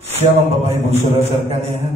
Shalom Bapak Ibu Saudara sekalian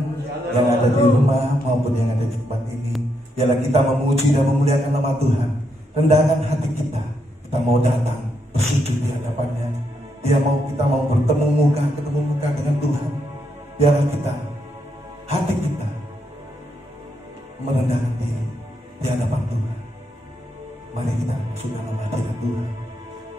yang ada di rumah maupun yang ada di tempat ini. Biarlah kita memuji dan memuliakan nama Tuhan. Rendahkan hati kita. Kita mau datang bersujud di hadapannya. Kita mau bertemu muka dengan Tuhan. Biarlah hati kita merendahkan diri di hadapan Tuhan. Mari kita masuk dalam hadirat Tuhan.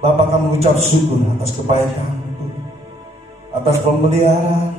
Bapa, kami mengucap syukur atas kebaikan, atas pemeliharaan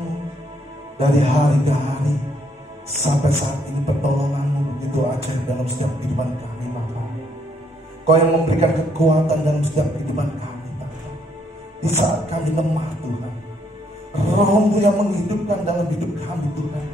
dari hari ke hari sampai saat ini. Pertolongan-Mu begitu ajaib dalam setiap kehidupan kami, Bapa. Kau yang memberikan kekuatan dalam setiap kehidupan kami, Bapa. Di saat kami lemah, Tuhan, Roh-Mu yang menghidupkan dalam hidup kami, Tuhan.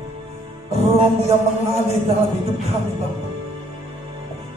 Roh-Mu yang mengalir dalam hidup kami, Bapa.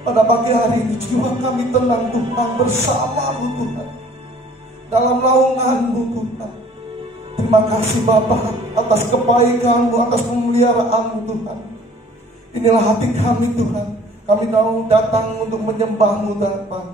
Pada pagi hari ini jiwa kami tenang, Tuhan, bersama-Mu, Tuhan, dalam naungan-Mu, Tuhan. Terima kasih Bapa atas kebaikan-Mu, atas pemeliharaan-Mu, Tuhan. Inilah hati kami, Tuhan. Kami mau datang untuk menyembah-Mu, Bapa.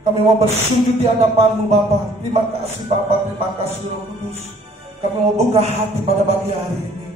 Kami mau bersujud di hadapan-Mu, Bapa. Terima kasih Bapa, terima kasih Roh Kudus. Kami mau buka hati pada pagi hari ini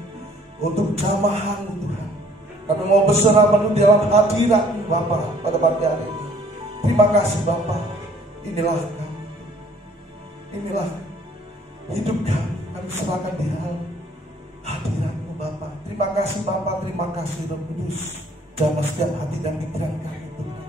untuk jamahan-Mu, Tuhan. Kami mau berserah penuh di dalam hadirat-Mu, Bapa, pada pagi hari ini. Terima kasih Bapa. Inilah kami. Inilah hidup kami. Kami serahkan di dalam hadirat-Mu, Bapa. Terima kasih Bapa, terima kasih Roh Kudus. Dalam setiap hati dan pikiran kami, Tuhan.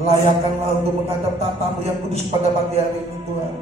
Layakkanlah untuk menghadap tata-Mu yang kudus pada pagi hari ini, Tuhan.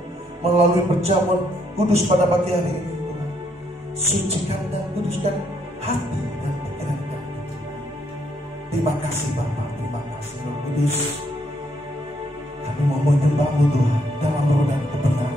Melalui perjamuan kudus pada pagi hari ini, Tuhan. Sucikan dan kuduskan hati dan pikiran kami. Terima kasih Bapa, terima kasih Roh Kudus. Kami mau menyembah-Mu, Tuhan, dalam roh dan kebenaran.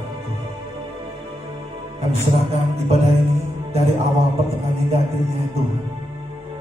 Kami serahkan ibadah ini dari awal pertengahan hingga akhirnya, Tuhan,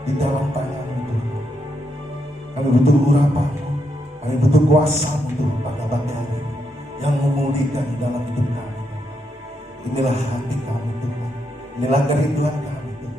di dalam tangan-Mu, Tuhan. Kami butuh urapan-Mu, kami butuh kuasa-Mu, Tuhan, pada pagi hari ini yang memulihkan di dalam hidup kami. Inilah hati kami, Tuhan. Inilah kerinduan kami, Tuhan.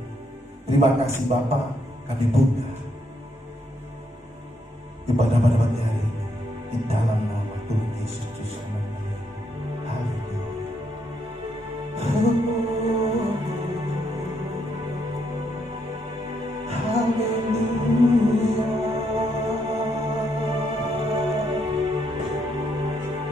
Terima kasih Bapa, kami buka ibadah pada pagi hari ini di dalam nama Tuhan Yesus Kristus.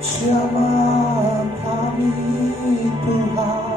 Jamah kami Tuhan.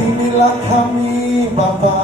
Inilah kami Bapa,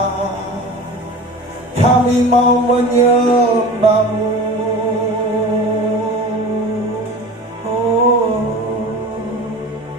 kami mau menyembah-Mu.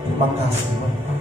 Terima kasih Bapa,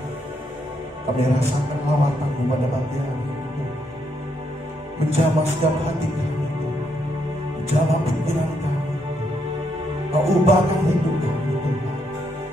kami rasakan lawatan-Mu pada pagi hari ini, menjamah setiap hati kami, menjamah pikiran kami, mengubahkan hidup kami,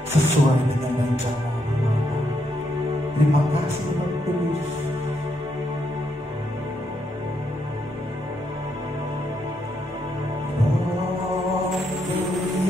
sesuai dengan rencana. Terima kasih Roh Kudus. Oh,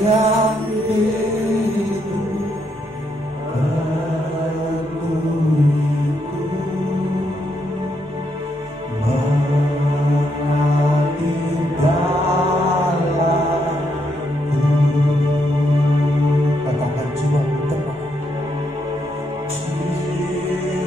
yang hidup mengalir dalamku. Katakan jiwaku tenang. Jiwaku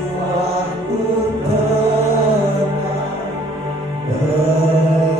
tenang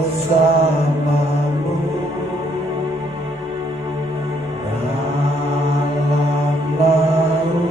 bersama-Mu dalam naungan.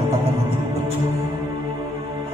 Katakan hatiku percaya,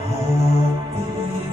hatiku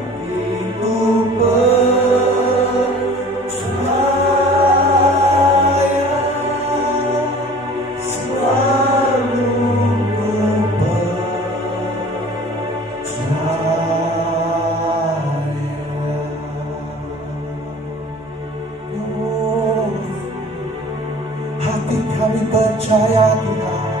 Hati kami percaya Tuhan.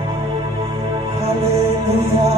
Haleluya.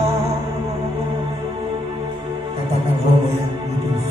Katakan Roh yang kudus.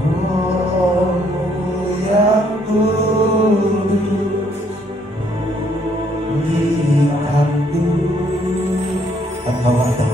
Roh yang kudus, lihatku. Engkau ada.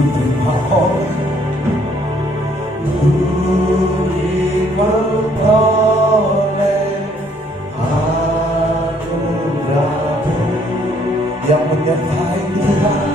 Terima kasih. Budi beroleh anugerah-Mu yang menyertai Tuhan.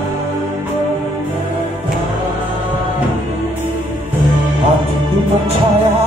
Hatiku percaya,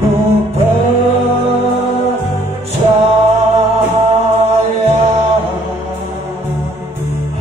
ku percaya,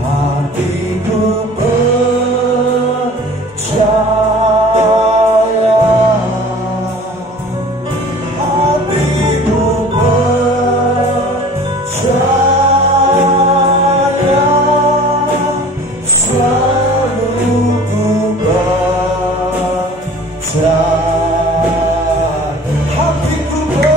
hatiku percaya. Hatiku percaya,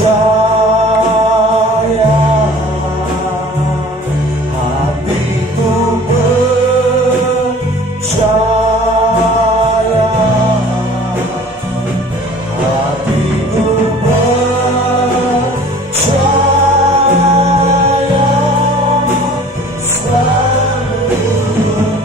percaya, hatiku percaya, hatiku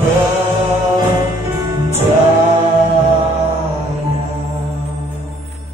percaya,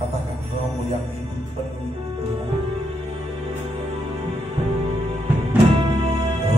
katakan Roh-Mu yang hidup penuh Tuhan.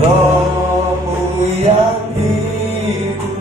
Roh-Mu yang hidup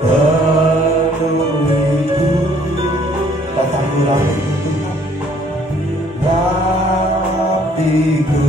penuh datang ulang Tuhan. Hatiku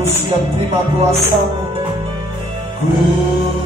ku siap terima kuasa-Mu, ku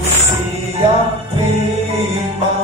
siap terima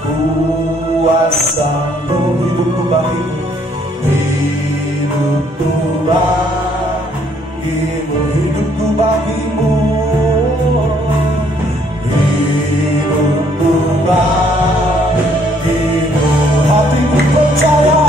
kuasa-Mu. Hidupku bagimu, hidupku bagimu, hidupku bagimu, hidupku bagimu. Hatiku percaya,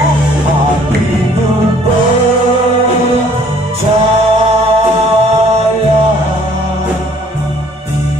hatiku percaya,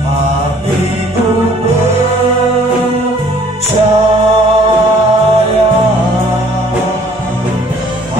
hatiku percaya,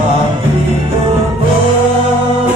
hatiku percaya,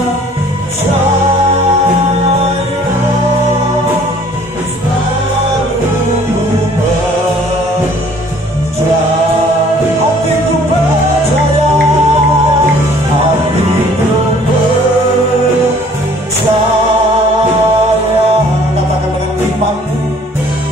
selalu percaya. Hatiku percaya, hatiku percaya. Katakan dengan imanmu,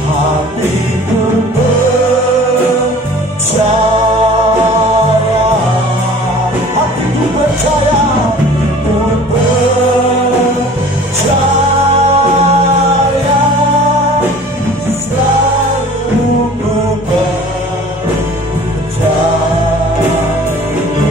hatiku percaya, hatiku percaya, ku percaya, selalu ku percaya.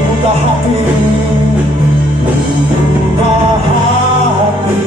Buka hati, buka hati,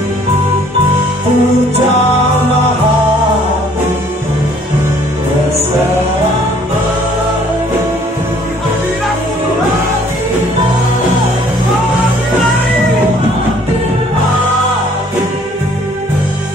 jamah hati, bersama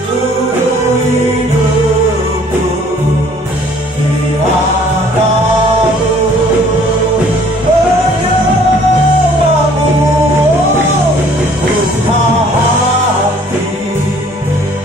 seluruh hidupku di hadapan-Mu. Buka hati,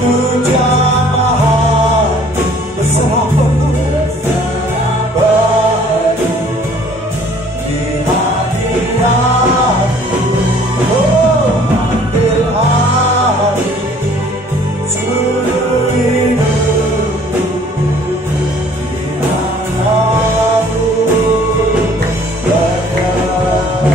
ku jamah hati, berserah penuh.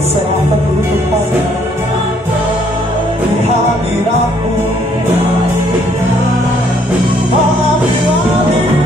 berserah penuh kepada di hadirat-Mu. Ambillah diri,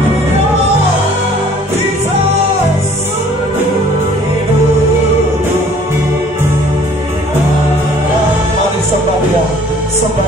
Jesus. Mari sembah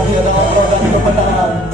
Dia dalam roda kebenaran.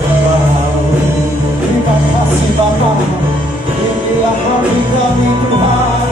Terima kasih Bapa. Inilah hati kami Tuhan.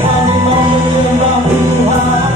Kami mau menyembah Tuhan.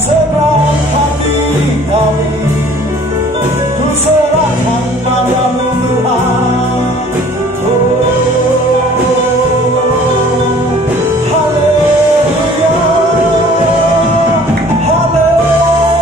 Serah hati kami, ku serahkan padamu Tuhan. Haleluya, haleluya.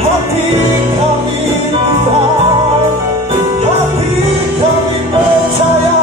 Hati kami Tuhan, hati kami percaya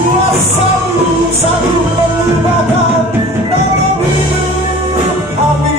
kuasa-Mu sanggup mengubahkan dalam hidup kami.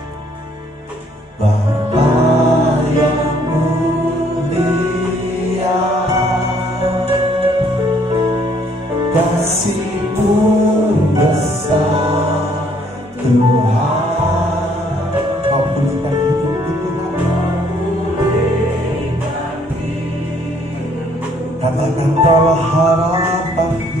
Katakan Kaulah harapanku,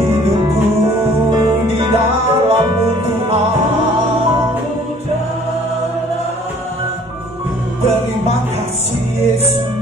hidupku di dalam-Mu Tuhan. Terima kasih Yesus.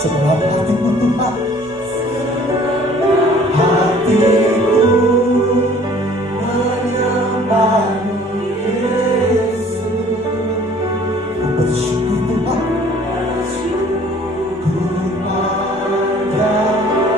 segenap hatiku Tuhan, hatiku menyembah-Mu Yesus. Ku bersyukur Tuhan, ku pada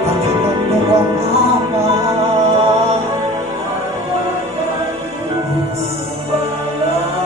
hakikat berwahana.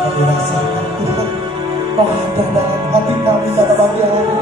Kami rasakan Tuhan pada dalam hati kami pada pagi hari.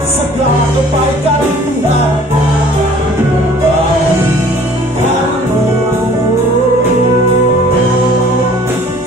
Segala kebaikan Tuhan bagi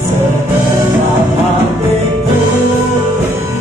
segenap hatiku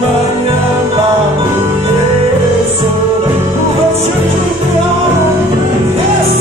menyembah-Mu Yesus. Ku bersyukur Tuhan. Yes,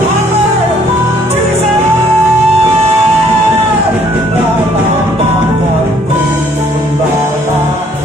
amen, Jesus.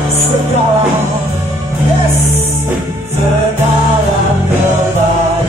Segala, yes, segala kebaikan-Mu,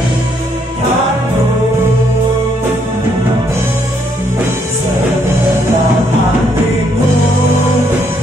segenap hatiku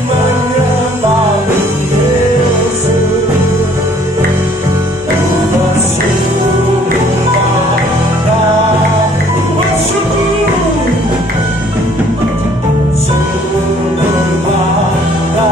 menyembah-Mu Yesus. Ku bersyukur pada, bersyukur, syukur pada,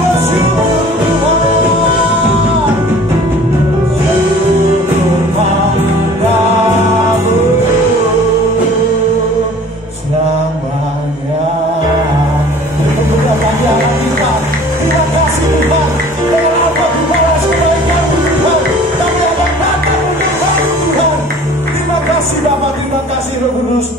bersyukur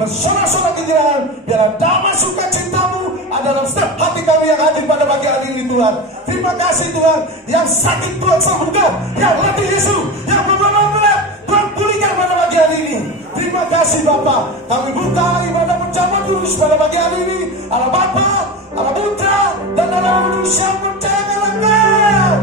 bersorak-sorak kegirangan, biarlah damai sukacita-Mu ada dalam setiap hati kami yang hadir pada pagi hari ini Tuhan. Terima kasih Tuhan, yang sakit Tuhan sembuhkan, yang letih Yesus, yang beban berat Tuhan pulihkan pada pagi hari ini. Terima kasih Bapa, kami buka ibadah menjawab kudus pada pagi hari ini. Allah Bapa, Allah Putra, dan Allah Kudus yang percaya melanggar.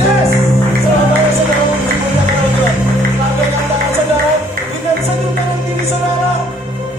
Yes, selamat saudara mengucapkan Tuhan. Lambaikan tangan saudara dengan senyuman diri saudara.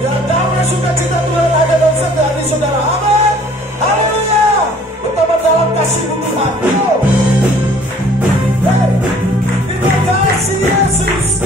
Biar damai sukacita Tuhan ada dalam setiap hati saudara. Amin. Haleluya. Betapa dalam kasih-Mu Tuhan. Hey, terima kasih Yesus.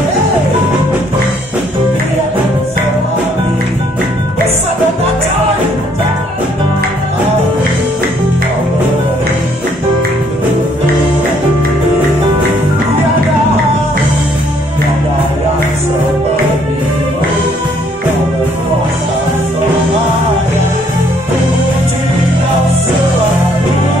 Selalu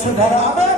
saudara. Amin.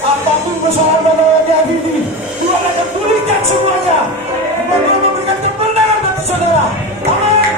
Apapun persoalan saudara di hari ini, Tuhan akan pulihkan semuanya. Tuhan akan memberikan kemenangan bagi saudara. Amin.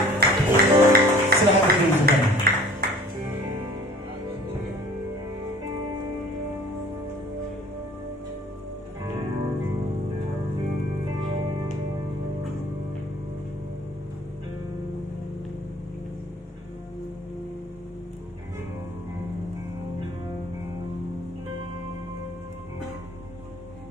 Silakan berdiri saudara.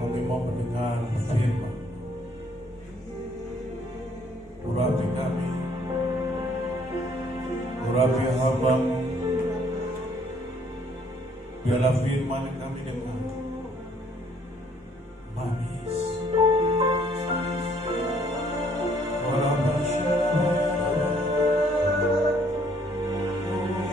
Kami mau mendengar firman. Urapi kami, urapi hamba-Mu. Biarlah firman yang kami dengar manis.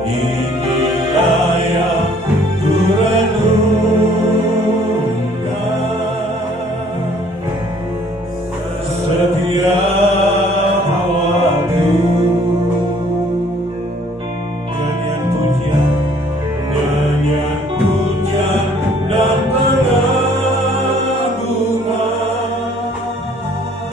Ini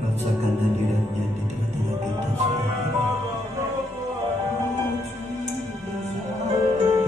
Rasakan hadiratnya di tengah-tengah kita sekarang.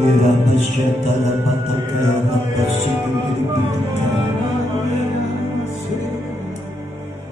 Irama syatala pataka mapasikin diri kita.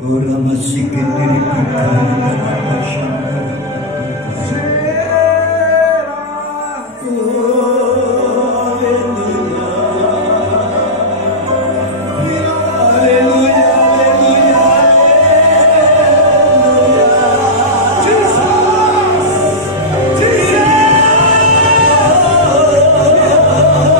Orang masikin diri kita dengan masyarakat.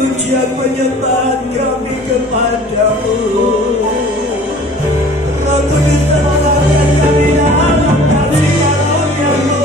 Pujian penyembahan kami kepadamu. Roh Kudus tenangkan kami dalam kasih karunia-Mu.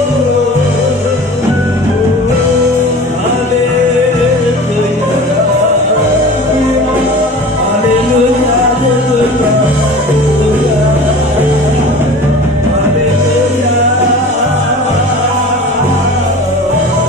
Haleluya, haleluya, haleluya, haleluya.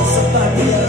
Sebagian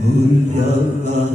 mulialah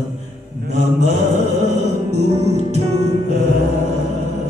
nama-Mu Tuhan,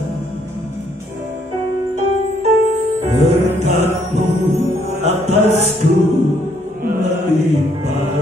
berkat-Mu atasku melimpah.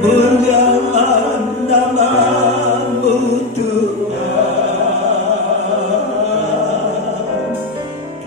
Mulialah nama-Mu Tuhan,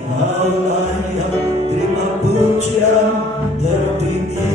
Kaulah yang terima pujian tertinggi.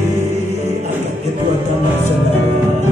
Angkat kedua tangan saudara.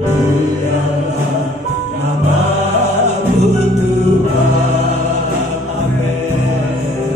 Mulialah nama-Mu Tuhan, amin.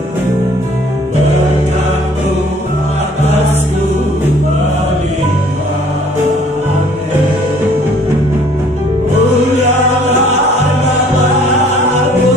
Berkat-Mu atasku melimpah, amin. Mulialah nama-Mu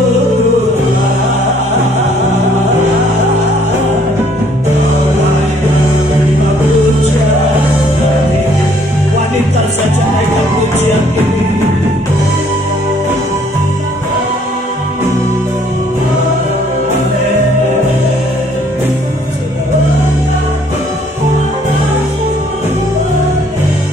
wanita saja naikkan pujian ini.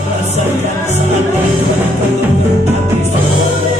Rasakan saat Tuhan telah berkati saudara.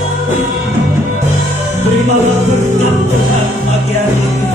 Terimalah berkat Tuhan pagi hari ini.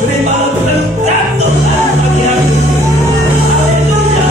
Terimalah berkat Tuhan pagi hari ini. Haleluya.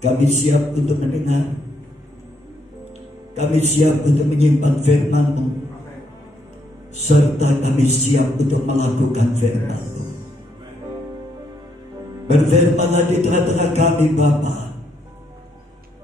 Kami siap untuk mendengar. Kami siap untuk menyimpan firman-Mu. Serta kami siap untuk melakukan firman-Mu. Berfirmanlah di tengah-tengah kami Bapa.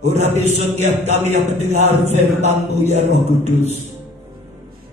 Urapi setiap kami yang mendengar firman-Mu ya Roh Kudus.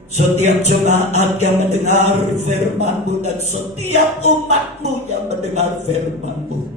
Setiap jemaat yang mendengar firman-Mu dan setiap umat-Mu yang mendengar firman-Mu.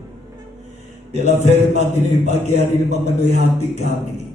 Bila firman ini pagi hari ini memenuhi hati kami.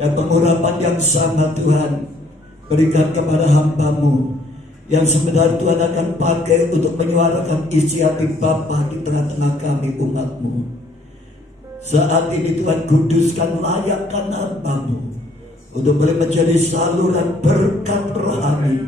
Dan pengurapan yang sama Tuhan berikan kepada hamba-Mu yang sebenarnya Tuhan akan pakai untuk menyuarakan isi hati Bapa di tengah-tengah kami umat-Mu. Saat ini Tuhan kuduskan layakkan hamba-Mu untuk boleh menjadi saluran berkat rohani,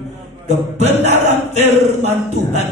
kebenaran firman Tuhan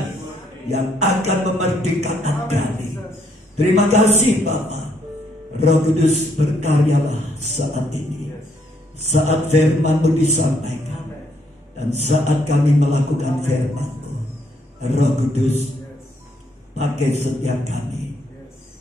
yang akan memerdekakan kami. Terima kasih Bapa. Roh Kudus berkaryalah saat ini, saat firman-Mu disampaikan dan saat kami melakukan firman-Mu. Roh Kudus pakai setiap kami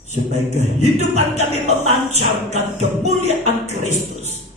supaya kehidupan kami memancarkan kemuliaan Kristus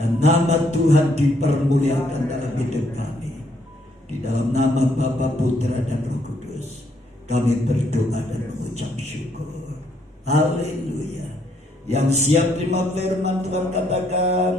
dan nama Tuhan dipermuliakan dalam hidup kami. Di dalam nama Bapa, Putra dan Roh Kudus kami berdoa dan mengucap syukur. Haleluya. Yang siap terima firman Tuhan katakan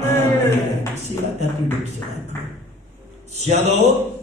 amin. Silakan duduk saudara. Shalom.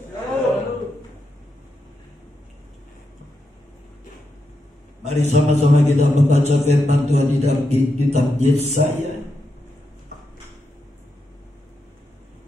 Mari sama-sama kita membaca firman Tuhan di dalam kitab Yesaya.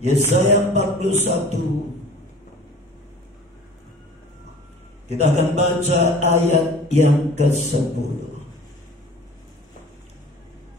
Yesaya 41. Kita akan baca ayat yang ke-10.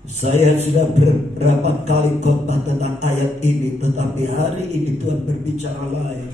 Saya sudah beberapa kali khotbah tentang ayat ini, tetapi hari ini Tuhan berbicara lain.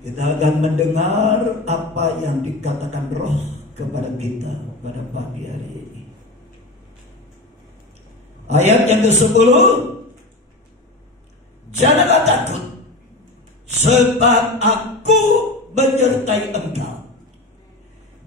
Kita akan mendengar apa yang dikatakan Roh kepada kita pada pagi hari ini. Ayat yang ke-10. Janganlah takut, sebab aku menyertai engkau.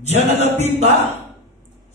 Janganlah bimbang,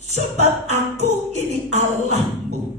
sebab aku ini Allahmu.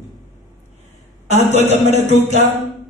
Aku akan meneguhkan,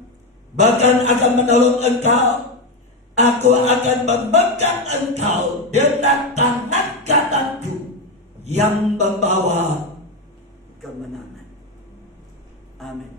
bahkan akan menolong engkau. Aku akan memegang engkau dengan tangan kananku yang membawa kemenangan. Amin.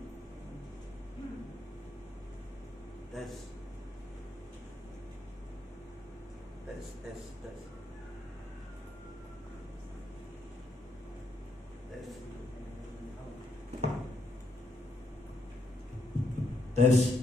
Tes.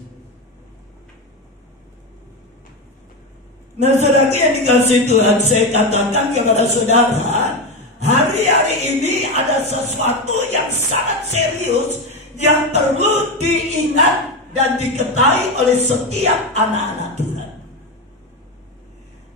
Nah, saudara yang dikasih Tuhan, saya katakan kepada saudara, hari-hari ini ada sesuatu yang sangat serius yang perlu diingat dan diketahui oleh setiap anak-anak Tuhan.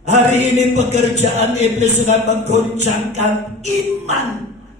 Hari ini pekerjaan iblis sedang menggoncangkan iman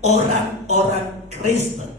orang-orang Kristen.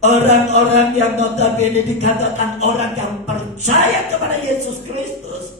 Orang-orang yang notabene dikatakan orang yang percaya kepada Yesus Kristus,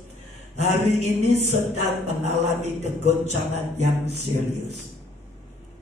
hari ini sedang mengalami kegoncangan yang serius.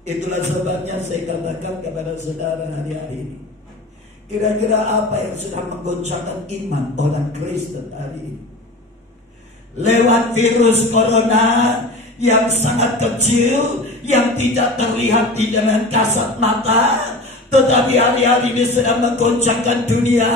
Itulah sebabnya saya katakan kepada saudara hari-hari ini, kira-kira apa yang sedang menggoncangkan iman orang Kristen hari ini? Lewat virus corona yang sangat kecil, yang tidak terlihat dengan kasat mata, tetapi hari-hari ini sedang menggoncangkan dunia,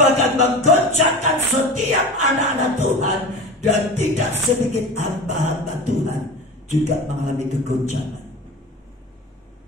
bahkan menggoncangkan setiap anak-anak Tuhan, dan tidak sedikit hamba-hamba Tuhan juga mengalami kegoncangan.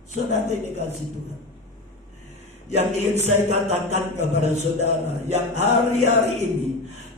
Saudara ini kasih Tuhan, yang ingin saya katakan kepada saudara, yang hari-hari ini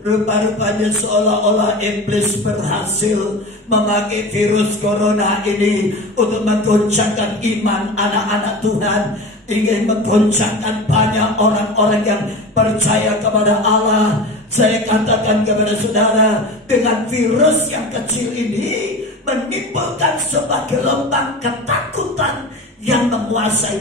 rupa-rupanya seolah-olah iblis berhasil memakai virus corona ini untuk menggoncangkan iman anak-anak Tuhan, ingin menggoncangkan banyak orang-orang yang percaya kepada Allah. Saya katakan kepada saudara, dengan virus yang kecil ini menimbulkan sebuah gelombang ketakutan yang menguasai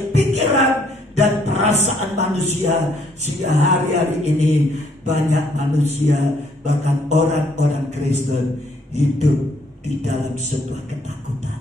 pikiran dan perasaan manusia, sehingga hari-hari ini banyak manusia, bahkan orang-orang Kristen, hidup di dalam sebuah ketakutan.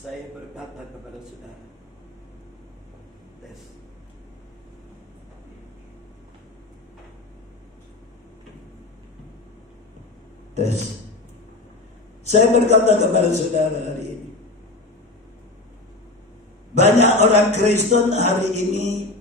Saya berkata kepada saudara, tes. Saya berkata kepada saudara hari ini, banyak orang Kristen hari ini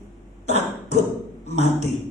takut mati.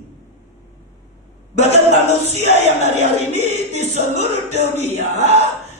Bahkan manusia yang hari-hari ini di seluruh dunia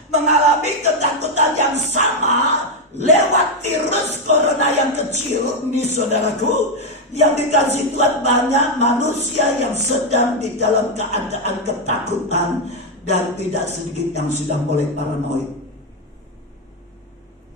mengalami ketakutan yang sama lewat virus corona yang kecil nih saudaraku. Yang dikasih Tuhan, banyak manusia yang sedang di dalam keadaan ketakutan, dan tidak sedikit yang sudah mulai paranoid.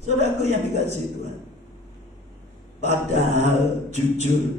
Saudaraku yang dikasih Tuhan, padahal jujur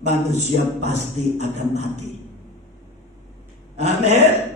manusia pasti akan mati. Amin.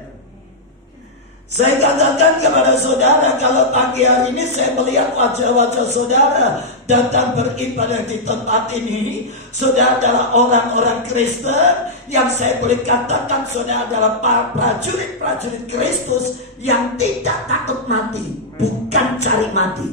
Saya katakan kepada saudara, kalau pagi hari ini saya melihat wajah-wajah saudara datang beribadah di tempat ini, saudara adalah orang-orang Kristen yang saya boleh katakan saudara adalah prajurit-prajurit Kristus yang tidak takut mati, bukan cari mati.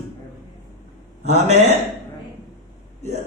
Amin. Ya.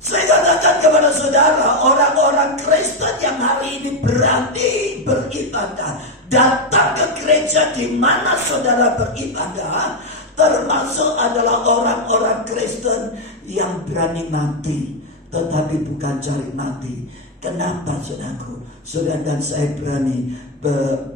Saya katakan kepada saudara, orang-orang Kristen yang hari ini berani beribadah, datang ke gereja di mana saudara beribadah, termasuk adalah orang-orang Kristen yang berani mati, tetapi bukan cari mati. Kenapa saudaraku? Saudara dan saya berani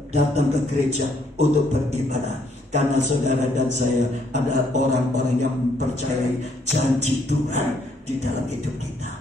datang ke gereja untuk beribadah, karena saudara dan saya adalah orang-orang yang mempercayai janji Tuhan di dalam hidup kita.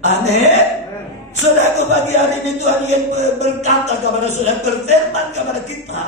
Amin. Saudaraku, pagi hari ini Tuhan ingin berkata kepada saudara, berfirman kepada kita.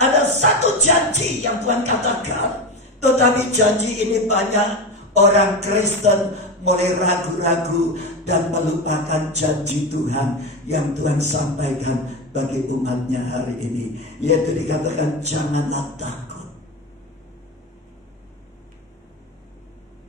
Ada satu janji yang Tuhan katakan, tetapi janji ini banyak orang Kristen mulai ragu-ragu dan melupakan janji Tuhan yang Tuhan sampaikan bagi umatnya hari ini, yaitu dikatakan janganlah takut.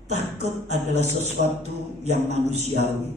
Takut adalah sesuatu yang manusiawi.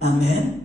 Amin.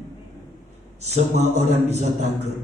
Semua orang bisa takut.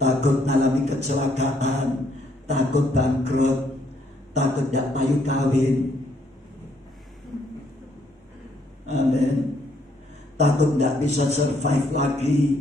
Takut mengalami kecelakaan, takut bangkrut, takut tidak payu kawin. Amin. Takut tidak bisa survive lagi,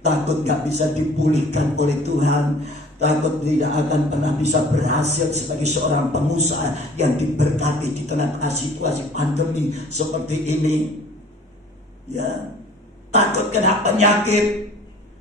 takut tidak bisa dipulihkan oleh Tuhan, takut tidak akan pernah bisa berhasil sebagai seorang pengusaha yang diberkati di tengah situasi pandemi seperti ini. Ya, takut kena penyakit.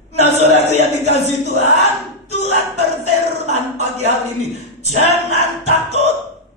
Nah, saudara yang dikasih Tuhan, Tuhan berfirman pagi hari ini, jangan takut.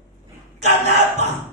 Kenapa?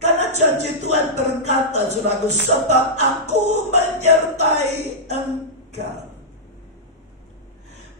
Karena janji Tuhan berkata, saudaraku, sebab aku menyertai engkau.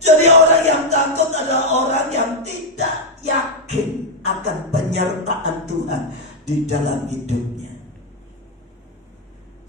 Jadi orang yang takut adalah orang yang tidak yakin akan penyertaan Tuhan di dalam hidupnya.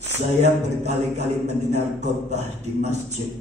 Saya berkali-kali mendengar khotbah di masjid,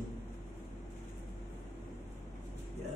ya,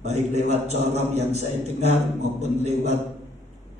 baik lewat corong yang saya dengar maupun lewat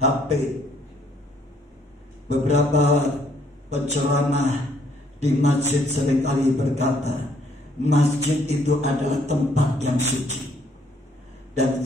HP. Beberapa penceramah di masjid seringkali berkata, masjid itu adalah tempat yang suci. Dan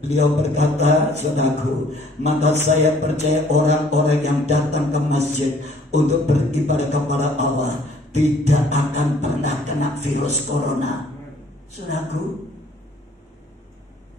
beliau berkata, saudaraku, maka saya percaya orang-orang yang datang ke masjid untuk beribadah kepada Allah tidak akan pernah kena virus corona. Saudaraku,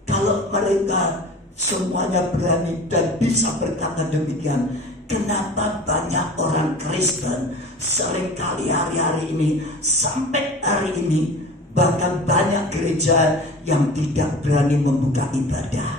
kalau mereka semuanya berani dan bisa berkata demikian, kenapa banyak orang Kristen seringkali hari-hari ini sampai hari ini, bahkan banyak gereja yang tidak berani membuka ibadah?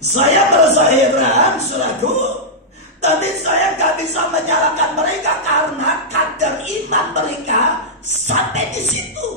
Saya merasa heran, saudaraku, tapi saya gak bisa menyalahkan mereka karena kadar iman mereka sampai di situ.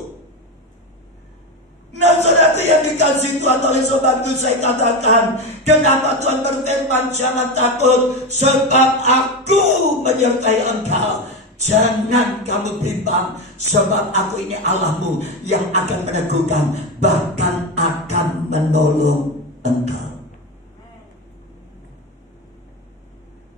Nah, saudara yang dikasih Tuhan oleh sobatku, saya katakan, kenapa Tuhan berfirman jangan takut, sebab aku menyertai engkau. Jangan kamu bimbang, sebab aku ini Allahmu yang akan meneguhkan, bahkan akan menolong engkau.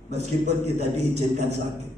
Meskipun kita diizinkan sakit,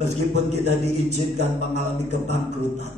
meskipun kita diizinkan mengalami kebangkrutan,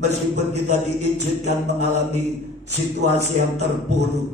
Meskipun kita diizinkan mengalami situasi yang terburuk,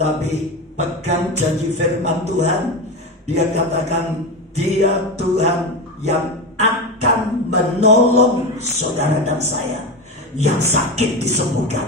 tapi pegang janji firman Tuhan. Dia katakan, Dia Tuhan yang akan menolong saudara dan saya yang sakit disembuhkan.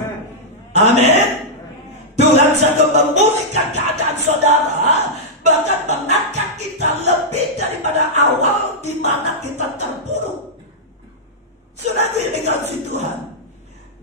Amin. Tuhan sanggup memulihkan keadaan saudara, bahkan mengangkat kita lebih daripada awal di mana kita terpuruk. Saudara yang dikasihi Tuhan,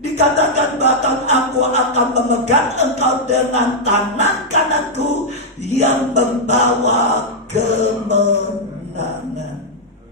dikatakan bahkan aku akan memegang engkau dengan tangan kananku yang membawa kemenangan.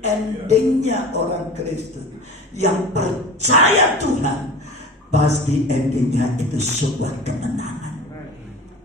Endingnya orang Kristen yang percaya Tuhan, pasti endingnya itu sebuah kemenangan.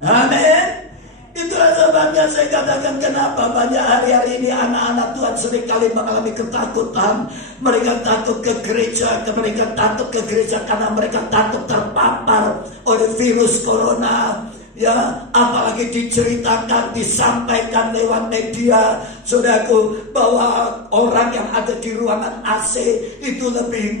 Amin. Itulah sebabnya saya katakan kenapa banyak hari-hari ini anak-anak Tuhan seringkali mengalami ketakutan. Mereka takut ke gereja, mereka takut ke gereja karena mereka takut terpapar oleh virus corona. Ya, apalagi diceritakan, disampaikan lewat media, saudaraku, bahwa orang yang ada di ruangan AC itu lebih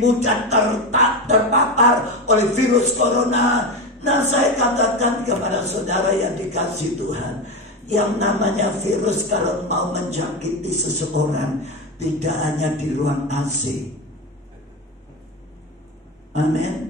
mudah terpapar oleh virus corona. Nah, saya katakan kepada saudara yang dikasihi Tuhan, yang namanya virus kalau mau menjangkiti seseorang, tidak hanya di ruang AC. Amin.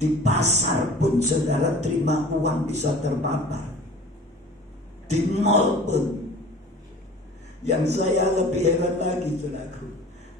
Di pasar pun saudara terima uang bisa terpapar. Di mall pun. Yang saya lebih heran lagi, saudaraku,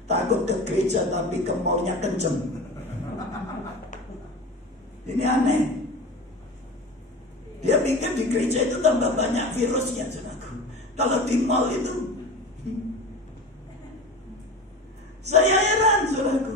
takut ke gereja tapi ke mallnya kenceng. Ini aneh. Dia pikir di gereja itu tambah banyak virusnya, saudaraku. Kalau di mall itu, saya heran, saudaraku.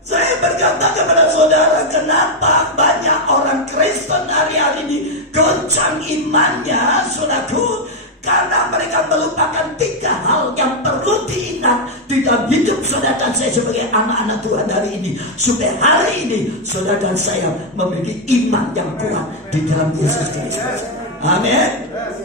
Saya berkata kepada saudara, kenapa banyak orang Kristen hari-hari ini goncang imannya, saudaraku? Karena mereka melupakan 3 hal yang perlu diingat di dalam hidup saudara dan saya sebagai anak-anak Tuhan hari ini. Supaya hari ini saudara dan saya memiliki iman yang kuat di dalam Yesus Kristus. Amin.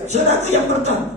Saudaraku, yang pertama,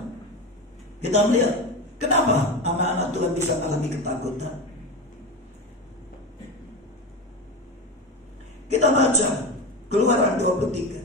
kita melihat kenapa anak-anak Tuhan bisa mengalami ketakutan. Kita baca Keluaran 23.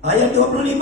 Ayat 25.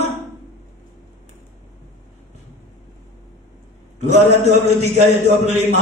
Keluaran 23 ayat 25.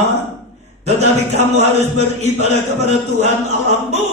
Tetapi kamu harus beribadah kepada Tuhan Allahmu,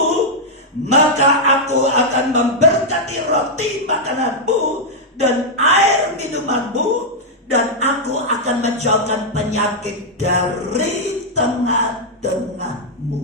maka aku akan memberkati roti makananmu dan air minumanmu, dan aku akan menjauhkan penyakit dari tengah-tengahmu.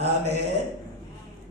Amin.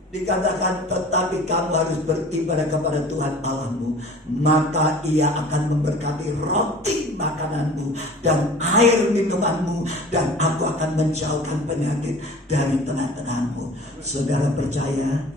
Dikatakan, tetapi kamu harus beribadah kepada Tuhan Allahmu, maka Ia akan memberkati roti makananmu dan air minumanmu, dan aku akan menjauhkan penyakit dari tengah-tengahmu. Saudara percaya?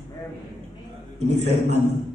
Ini firman.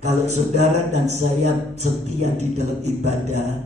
Kalau saudara dan saya setia di dalam ibadah,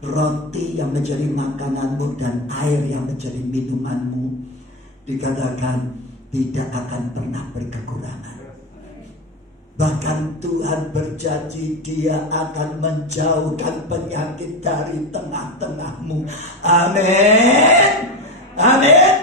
roti yang menjadi makananmu dan air yang menjadi minumanmu, dikatakan tidak akan pernah berkekurangan. Bahkan Tuhan berjanji Dia akan menjauhkan penyakit dari tengah-tengahmu. Amin. Amin.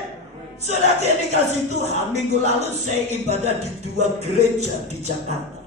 Saudara yang dikasih Tuhan, minggu lalu saya ibadah di 2 gereja di Jakarta.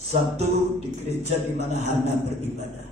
Satu di gereja di mana Hana beribadah.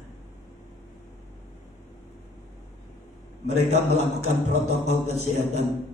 Mereka melakukan protokol kesehatan.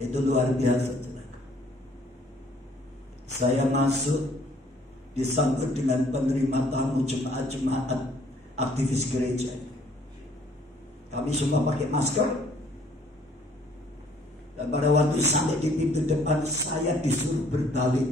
Itu luar biasa. Saya masuk, disambut dengan penerima tamu jemaat-jemaat aktivis gereja. Kami semua pakai masker. Dan pada waktu sampai di pintu depan, saya disuruh berbalik.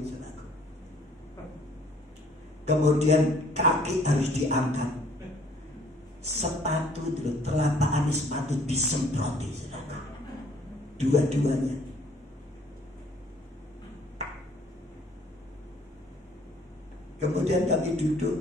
Kemudian kaki harus diangkat. Sepatu dulu, telapak ani sepatu disemproti. Dua-duanya. Kemudian kami duduk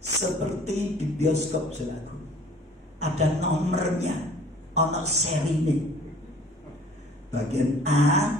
seperti di bioskop, saudaraku. Ada nomornya, ono seri ini. Bagian A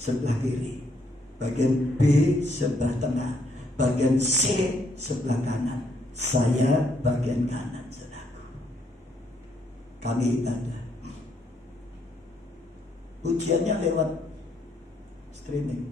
sebelah kiri, bagian B sebelah tengah, bagian C sebelah kanan. Saya bagian kanan, saudaraku. Kami ibadah. Ujiannya lewat streaming.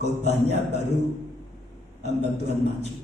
Khotbahnya baru hamba Tuhan maju.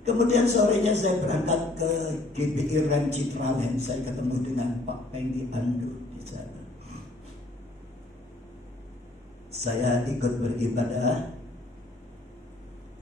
Kemudian sorenya saya berangkat ke GBI Rem Citraland. Saya ketemu dengan Pak Penggi Andu di sana. Saya ikut beribadah.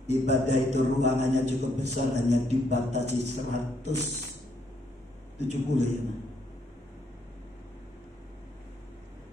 Ibadah itu ruangannya cukup besar, hanya dibatasi 170 ya.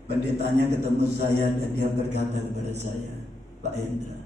Pendetanya ketemu saya dan dia berkata kepada saya, Pak Hendra,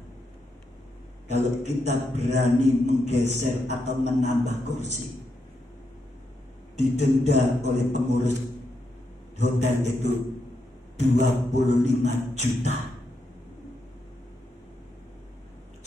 kalau kita berani menggeser atau menambah kursi, didenda oleh pengurus hotel itu 25 juta.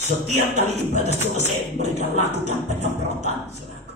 Setiap kali ibadah selesai mereka lakukan penyemprotan, saudaraku.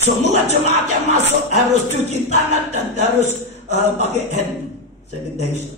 Semua jemaat yang masuk harus cuci tangan dan harus pakai hand sanitizer.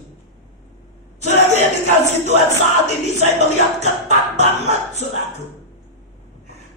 Saudaraku yang dikasih Tuhan, saat ini saya melihat ketat banget, saudaraku.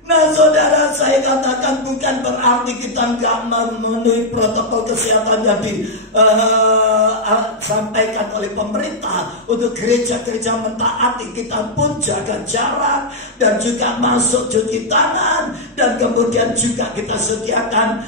Nah saudara, saya katakan bukan berarti kita nggak memenuhi protokol kesehatan yang disampaikan oleh pemerintah. Untuk gereja-gereja mentaati, kita pun jaga jarak dan juga masuk cuci tangan, dan kemudian juga kita sediakan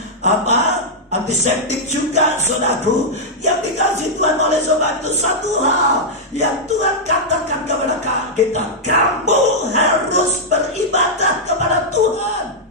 antiseptik juga, saudaraku. Yang dikasih Tuhan oleh sebab itu satu hal yang Tuhan katakan kepada kita, kamu harus beribadah kepada Tuhan.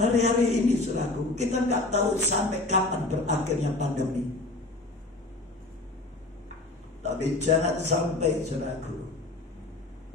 Hari-hari ini, saudaraku, kita nggak tahu sampai kapan berakhirnya pandemi. Tapi jangan sampai, saudaraku,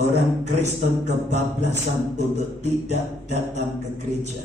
orang Kristen kebablasan untuk tidak datang ke gereja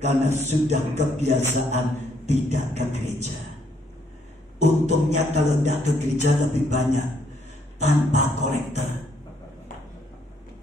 karena sudah kebiasaan tidak ke gereja. Untungnya kalau tidak ke gereja lebih banyak tanpa kolektor.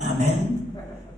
Amin.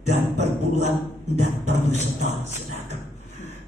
Dan perpuluhan tidak perlu setor, saudara.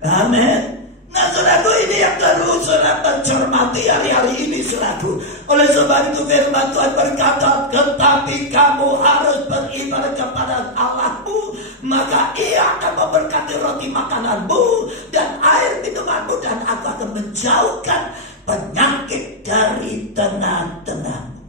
Amin. Nah saudaraku, ini yang harus saudara mencermati hari-hari ini, saudaraku. Oleh sebab itu firman Tuhan berkata, tetapi kamu harus beribadah kepada Allahmu, maka Ia akan memberkati roti makananmu dan air minumanmu, dan Aku akan menjauhkan penyakit dari tengah-tengahmu.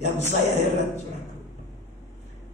Yang saya heran, saudaraku,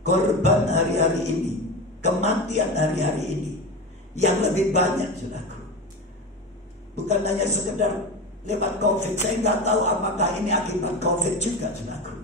korban hari-hari ini, kematian hari-hari ini, yang lebih banyak, saudaraku, bukan hanya sekedar lewat COVID. Saya nggak tahu apakah ini akibat COVID juga, saudaraku.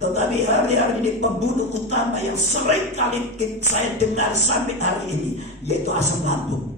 Tetapi hari-hari ini pembunuh utama yang sering kali saya dengar sampai hari ini, yaitu asam lambung.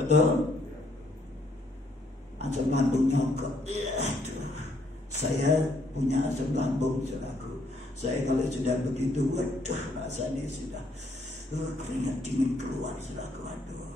Betul? Asam lambung nyongkok. Saya punya asam lambung, saudaraku. Saya kalau sudah begitu, waduh, rasanya sudah keringat dingin keluar, saudaraku. Waduh.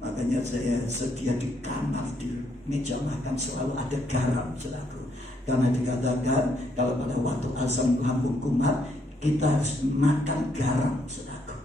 Makanya saya sedia di kamar, di meja makan selalu ada garam, saudaraku. Karena dikatakan kalau pada waktu asam lambung kumat, kita harus makan garam, saudaraku.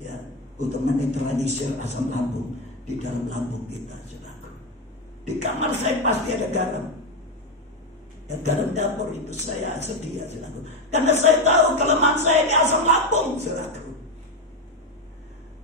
Ya, untuk menetralisir asam lambung di dalam lambung kita, saudaraku. Di kamar saya pasti ada garam. Ya, garam dapur itu saya sedia, saudaraku. Karena saya tahu kelemahan saya ini asam lambung, saudaraku.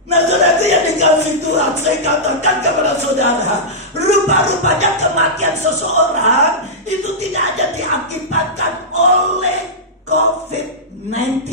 Nah saudaraku yang dikasih Tuhan, saya katakan kepada saudara, rupa-rupanya kematian seseorang itu tidak hanya diakibatkan oleh COVID-19,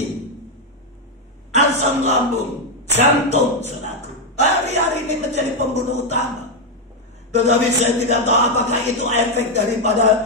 asam lambung, jantung, saudaraku. Hari-hari ini menjadi pembunuh utama. Tetapi saya tidak tahu apakah itu efek daripada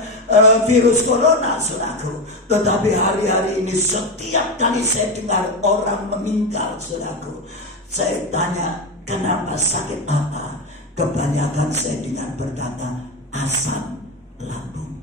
virus corona, saudaraku. Tetapi hari-hari ini setiap kali saya dengar orang meninggal, saudaraku, saya tanya, kenapa, sakit apa? Kebanyakan saya dengar berkata asam lambung.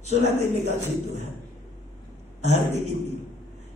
Saudara ini kasih Tuhan, hari ini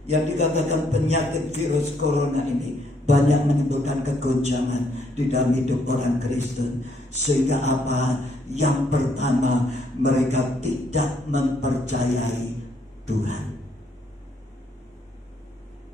yang dikatakan penyakit virus corona ini banyak menimbulkan kegoncangan di dalam hidup orang Kristen. Sehingga apa? Yang pertama, mereka tidak mempercayai Tuhan.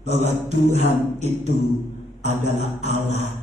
bahwa Tuhan itu adalah Allah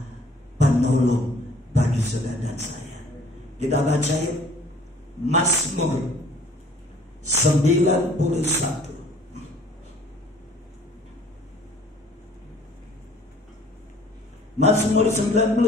penolong bagi saudara dan saya. Kita baca Mazmur 91. Mazmur 91.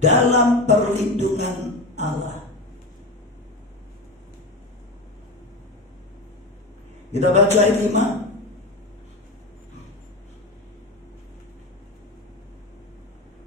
Dalam perlindungan Allah. Kita baca ayat 5.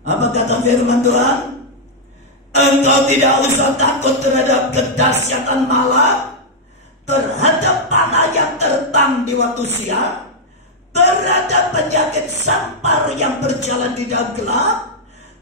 Apa kata firman Tuhan? Engkau tidak usah takut terhadap kedahsyatan malam, terhadap panah yang terbang di waktu siang, terhadap penyakit sampar yang berjalan di dalam gelap,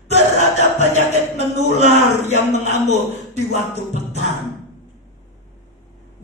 terhadap penyakit menular yang mengamuk di waktu petang.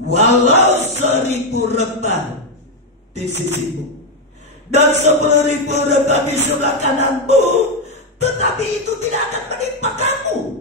Walau 1000 rebah di sisimu dan 10.000 rebah di sebelah kananmu, tetapi itu tidak akan menimpa kamu.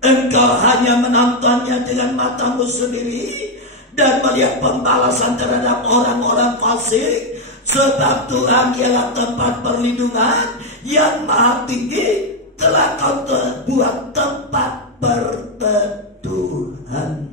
Engkau hanya menontonnya dengan matamu sendiri dan melihat pembalasan terhadap orang-orang fasik. Sebab Tuhan ialah tempat perlindungan yang maha tinggi, telah kau buat tempat perteduhanmu.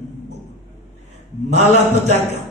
Malapetaka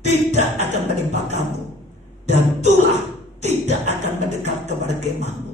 tidak akan menimpa kamu, dan tulah tidak akan mendekat kepada kemahmu.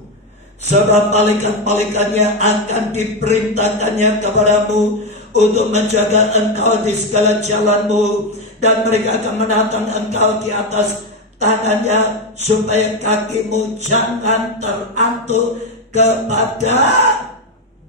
Sebab malaikat-malaikatnya akan diperintahkannya kepadamu untuk menjaga engkau di segala jalanmu, dan mereka akan menatang engkau di atas tangannya, supaya kakimu jangan terantuk kepada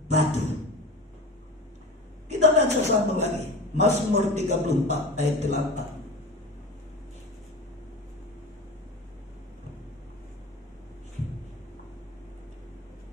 batu. Kita baca satu lagi, Mazmur 34 ayat 8.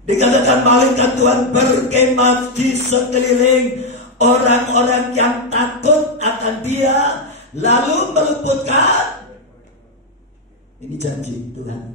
Dikatakan malaikat Tuhan berkemah di sekeliling orang-orang yang takut akan Dia, lalu meluputkan. Ini janji Tuhan.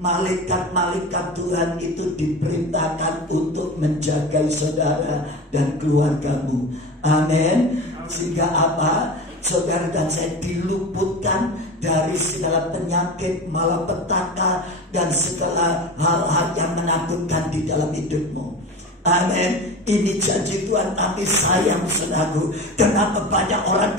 Malaikat-malaikat Tuhan itu diperintahkan untuk menjaga saudara dan keluargamu. Amin. Sehingga apa? Saudara dan saya diluputkan dari segala penyakit, malapetaka, dan segala hal-hal yang menakutkan di dalam hidupmu. Amin. Ini janji Tuhan. Tapi sayang saudaraku, kenapa banyak orang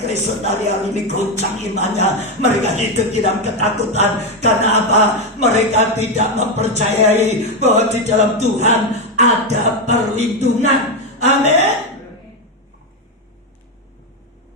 Kristen hari ini goncang imannya? Mereka hidup di dalam ketakutan. Karena apa? Mereka tidak mempercayai bahwa di dalam Tuhan ada perlindungan. Amin.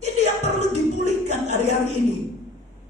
Ini yang perlu dipulihkan hari-hari ini.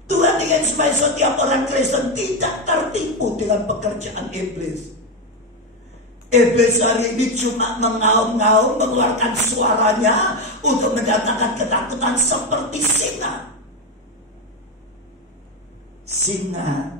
Tuhan ingin supaya setiap orang Kristen tidak tertipu dengan pekerjaan iblis. Iblis hari ini cuma mengaum-ngaum, mengeluarkan suaranya untuk mendatangkan ketakutan seperti singa. Singa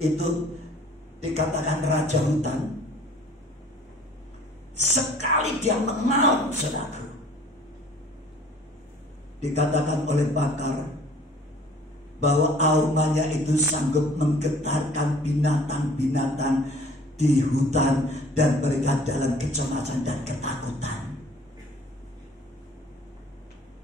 itu dikatakan raja hutan. Sekali dia mengaum, saudara, dikatakan oleh pakar bahwa aumannya itu sanggup menggetarkan binatang-binatang di hutan, dan mereka dalam kecemasan dan ketakutan.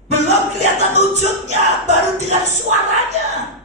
Belum kelihatan wujudnya, baru dengan suaranya.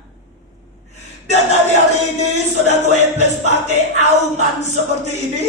Dan hari-hari ini saudara iblis pakai auman seperti ini,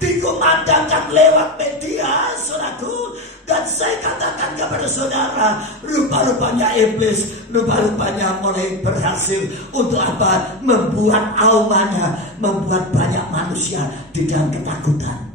dikumandangkan lewat media, saudaraku. Dan saya katakan kepada saudara, rupa-rupanya iblis, rupa-rupanya mulai berhasil untuk apa? Membuat aumannya, membuat banyak manusia di dalam ketakutan.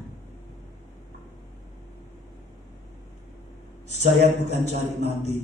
Saya bukan cari mati,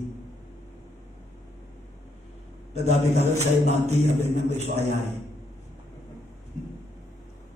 tetapi kalau saya mati, apa yang namanya saya?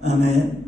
Amin.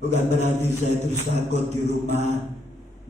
Bukan berarti saya terus takut di rumah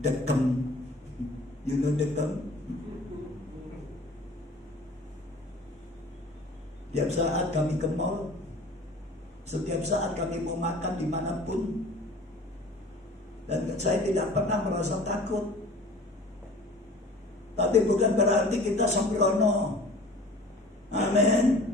dekem. You know dekem? Setiap saat kami ke mall, setiap saat kami mau makan dimanapun, dan saya tidak pernah merasa takut. Tapi bukan berarti kita sembrono. Amin.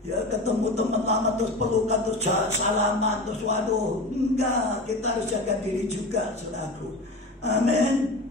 Ya ketemu teman lama terus pelukan, terus salaman, terus waduh. Enggak, kita harus jaga diri juga, saudaraku. Amin.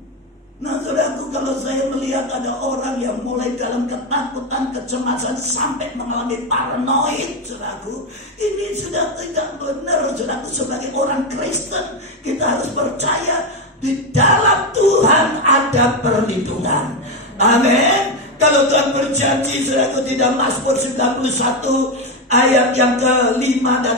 Nah saudaraku, kalau saya melihat ada orang yang mulai dalam ketakutan, kecemasan sampai mengalami paranoid, saudaraku, ini sudah tidak benar. Saudaraku, sebagai orang Kristen kita harus percaya di dalam Tuhan ada perlindungan. Amin. Kalau Tuhan berjanji, saudaraku, di dalam Mazmur 91 ayat yang ke-5 dan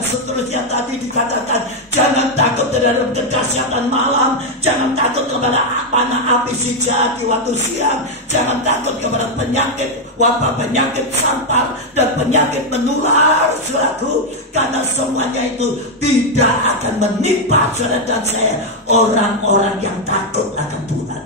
seterusnya tadi dikatakan, jangan takut terhadap kedahsyatan malam, jangan takut kepada panah api si jahat di waktu siang, jangan takut kepada penyakit, wabah penyakit sampar dan penyakit menular, saudaraku, karena semuanya itu tidak akan menimpa saudara dan saya, orang-orang yang takut akan Tuhan.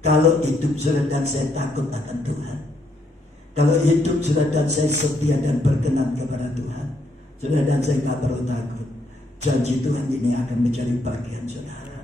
Kalau hidup saudara dan saya takut akan Tuhan, kalau hidup saudara dan saya setia dan berkenan kepada Tuhan, saudara dan saya tak perlu takut. Janji Tuhan ini akan menjadi bagian saudara.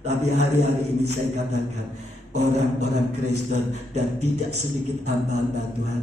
Tapi hari-hari ini saya katakan, orang-orang Kristen dan tidak sedikit hamba-hamba Tuhan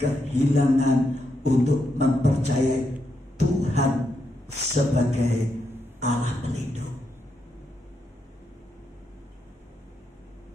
kehilangan untuk mempercayai Tuhan sebagai Allah pelindung.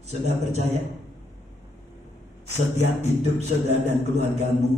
Saudara percaya? Setiap hidup saudara dan keluargamu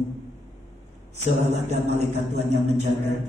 selalu ada malaikat Tuhan yang menjaga.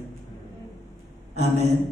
Amin.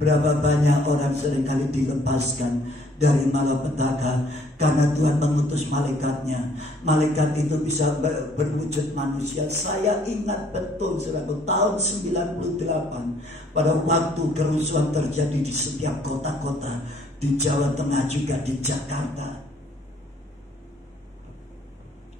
Berapa banyak orang seringkali dilepaskan dari malapetaka karena Tuhan mengutus malaikatnya. Malaikat itu bisa berwujud manusia. Saya ingat betul saudara, tahun 98 pada waktu kerusuhan terjadi di setiap kota-kota di Jawa Tengah, juga di Jakarta.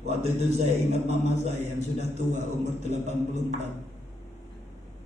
Waktu itu saya ingat mama saya yang sudah tua, umur 84,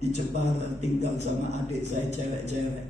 di Jepara, tinggal sama adik saya cewek-cewek.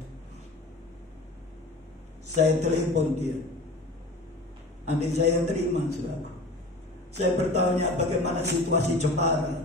Saya telepon dia, adik saya terima, saudaraku. Saya bertanya bagaimana situasi Jepara.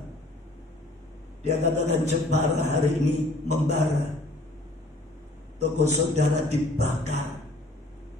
Dia katakan Jepara hari ini membara, toko saudara dibakar,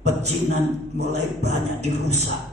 pecinan mulai banyak dirusak.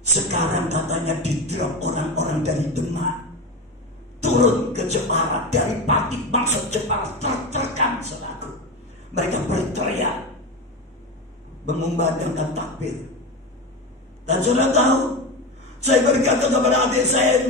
Sekarang katanya didrop orang-orang dari Demak turun ke Jepara, dari pagi masuk Jepara tertekan, saudaraku. Mereka berteriak, mengumandangkan takbir. Dan saudara tahu, saya berkata kepada adik saya,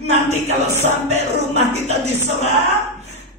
nanti kalau sampai rumah kita diserang,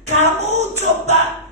kamu coba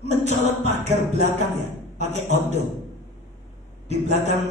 mencolok pagar belakang ya, pakai ondo. Di belakang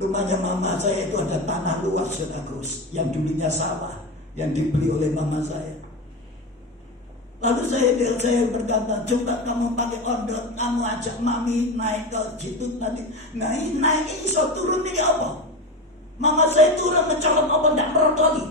rumahnya mama saya itu ada tanah luas, saudaraku, yang dulunya sawah, yang dibeli oleh mama saya. Lalu saya berkata, coba kamu pakai ondot, kamu ajak mami naik ke situ nanti. Naik ini so turun ini apa? Mama saya turun mencolok apa, tidak merotoli.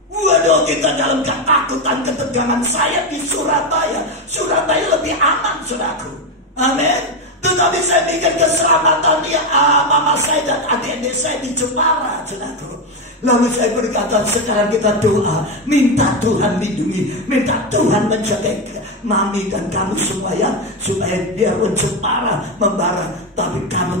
Waduh, kita dalam ketakutan, ketegangan. Saya di Surabaya. Surabaya lebih aman, saudaraku. Amin. Tetapi saya mikir keselamatan ya, mama saya dan adik-adik saya di Jepara, saudaraku. Lalu saya berkata, sekarang kita doa, minta Tuhan lindungi, minta Tuhan menjaga mami dan kamu semua ya, supaya biarpun Jepara membara, tapi kamu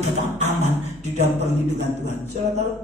tetap aman di dalam perlindungan Tuhan. Saudara tahu?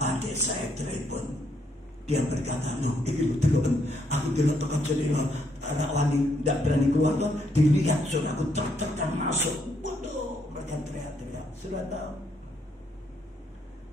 Adik saya telepon, dia berkata, loh ini dulu aku dulu tekan jendela, anak wani tidak berani keluar, loh dilihat sudah aku tertekan masuk. Waduh, mereka teriak-teriak. Sudah tahu?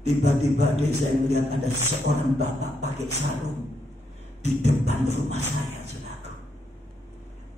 Tiba-tiba saya melihat ada seorang bapak pakai sarung di depan rumah saya, saudaraku.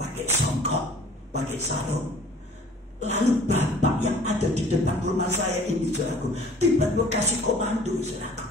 Pakai songkok, pakai sarung. Lalu bapak yang ada di depan rumah saya ini, saudaraku, tiba-tiba kasih komando, saudaraku,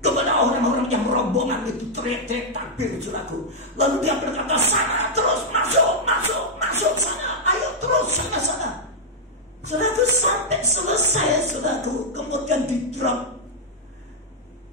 kepada orang-orang yang rombongan itu, teriak-teriak takbir, saudaraku. Lalu dia berkata, sana terus, masuk sana, ayo terus sana. Saudaraku, sampai selesai, saudaraku, kemudian di drop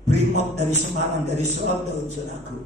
Brimob dari Semarang, dari Solo, saudaraku.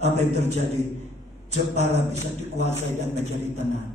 Apa yang terjadi? Jepara bisa dikuasai dan menjadi tenang.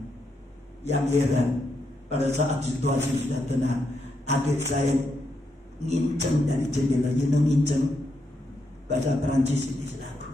Yang heran, pada saat situasi sudah tenang, adik saya nginceng dari jendela. Nginceng, bahasa Perancis ini, saudaraku.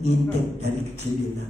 Ngintip dari jendela.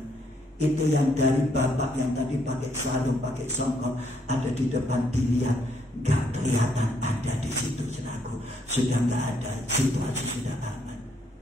Itu yang dari bapak yang tadi pakai sarung, pakai songkok, ada di depan, dilihat, gak kelihatan ada di situ, saudaraku. sudah nggak ada, situasi sudah aman.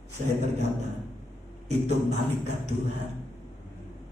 Saya berkata, itu malaikat Tuhan.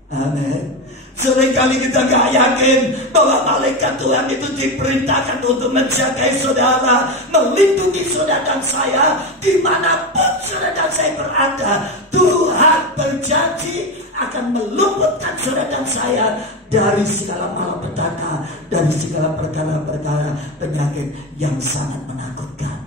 Amin. Seringkali kita gak yakin bahwa malaikat Tuhan itu diperintahkan untuk menjaga saudara, melindungi saudara dan saya dimanapun saudara dan saya berada. Tuhan berjanji akan meluputkan saudara dan saya dari segala malapetaka, dari segala perkara-perkara penyakit yang sangat menakutkan.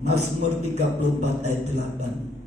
Mazmur 34 ayat 8.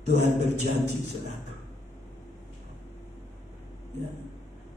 Tuhan berjanji, saudara. Ya.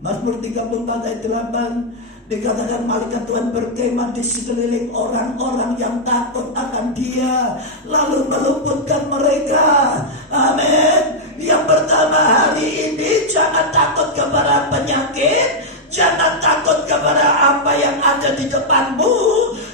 Mazmur 34 ayat 8 dikatakan malaikat Tuhan berkemah di sekeliling orang-orang yang takut akan Dia, lalu meluputkan mereka. Amin. Yang pertama hari ini, jangan takut kepada penyakit, jangan takut kepada apa yang ada di depanmu,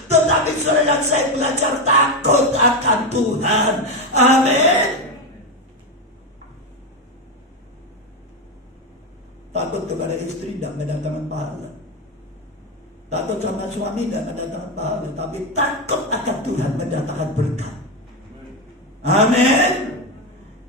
tetapi saudara dan saya belajar takut akan Tuhan. Amin. Takut kepada istri tidak mendatangkan pahala. Takut sama suami tidak mendatangkan pahala. Tapi takut akan Tuhan mendatangkan berkat. Amin.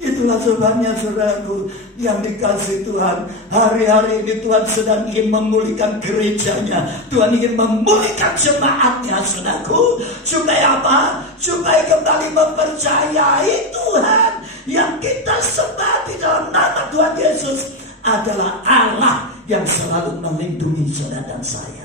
Itulah sebabnya saudaraku yang dikasih Tuhan. Hari-hari ini Tuhan sedang ingin memulihkan gerejanya. Tuhan ingin memulihkan jemaatnya, saudaraku. Supaya apa? Supaya kembali mempercayai Tuhan yang kita sembah di dalam nama Tuhan Yesus adalah Allah yang selalu melindungi saudara dan saya.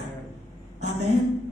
Amin.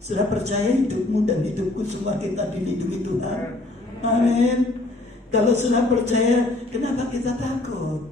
Sudah percaya hidupmu dan hidupku semua kita dilindungi Tuhan. Amin. Kalau sudah percaya, kenapa kita takut?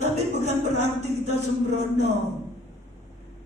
Tapi bukan berarti kita sembrono,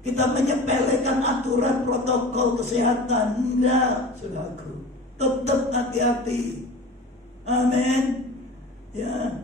kita menyepelekan aturan protokol kesehatan. Enggak, saudaraku. Tetap hati-hati. Amin. Ya.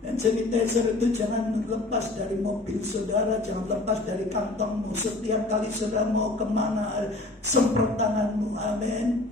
Dan sanitizer itu jangan lepas dari mobil saudara, jangan lepas dari kantongmu. Setiap kali saudara mau kemana, semprot tanganmu. Amin.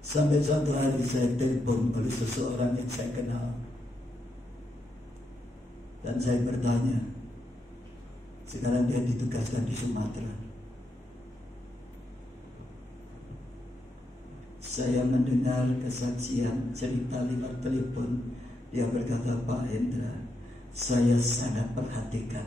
Sampai suatu hari saya telepon oleh seseorang yang saya kenal, dan saya bertanya, sekarang dia ditugaskan di Sumatera. Saya mendengar kesaksian cerita lewat telepon. Dia berkata, Pak Hendra, saya sangat perhatikan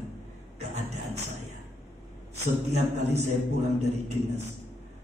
keadaan saya. Setiap kali saya pulang dari dinas,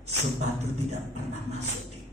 sepatu tidak pernah masuk di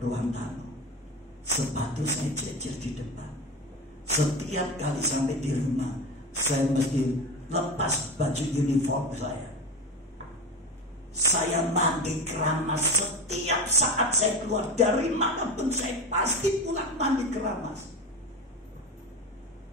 ruang tamu. Sepatu saya jejer di depan. Setiap kali sampai di rumah, saya mesti lepas baju uniform saya. Saya mandi keramas setiap saat saya keluar dari manapun, saya pasti pulang mandi keramas.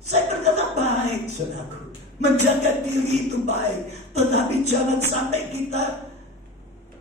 Saya berkata baik, saudaraku, menjaga diri itu baik, tetapi jangan sampai kita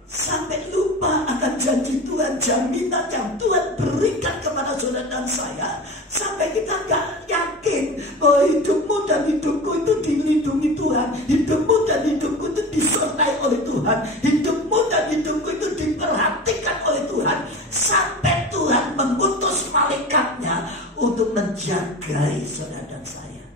sampai lupa akan janji Tuhan, jaminan yang Tuhan berikan kepada saudara dan saya, sampai kita gak yakin bahwa hidupmu dan hidupku itu dilindungi Tuhan, hidupmu dan hidupku itu disertai oleh Tuhan, hidupmu dan hidupku itu diperhatikan oleh Tuhan, sampai Tuhan mengutus malaikatnya untuk menjagai saudara dan saya.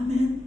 Amin.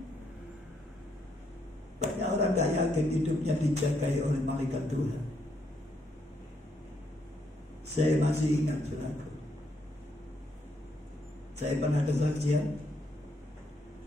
Banyak orang gak yakin hidupnya dijagai oleh malaikat Tuhan. Saya masih ingat, saudaraku, saya pernah kesaksian.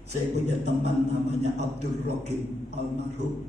Saya punya teman namanya Abdul Rokim almarhum,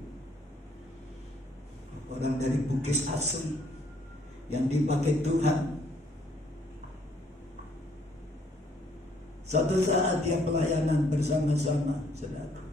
orang dari Bugis asli yang dipakai Tuhan. Suatu saat dia pelayanan bersama-sama, saudaraku,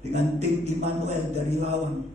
dengan tim Immanuel dari Lawang.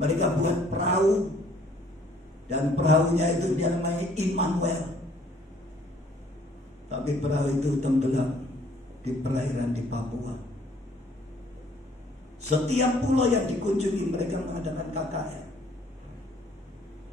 Mereka buat perahu, dan perahunya itu dia namanya Immanuel. Tapi perahu itu tenggelam di perairan di Papua. Setiap pulau yang dikunjungi mereka mengadakan KKN.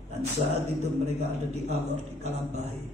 Dan saat itu mereka ada di Alor, di Kalabahi.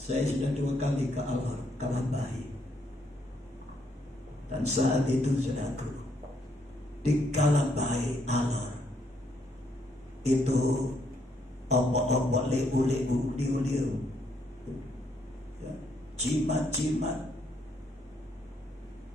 Saya sudah 2 kali ke Alor, Kalabahi. Dan saat itu, saudaraku, di Kalabahi Alor, itu opo-opo, liu-liu, ya, jimat-jimat,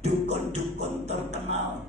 dukun-dukun terkenal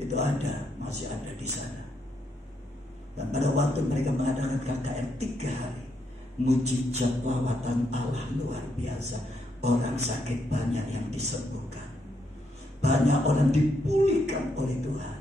itu masih ada di sana. Dan pada waktu mereka mengadakan KKR 3 hari, mujizat lawatan Allah luar biasa. Orang sakit banyak yang disembuhkan, banyak orang dipulihkan oleh Tuhan.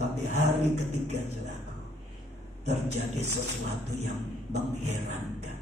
Tapi hari ketiga, saudaraku, terjadi sesuatu yang mengherankan.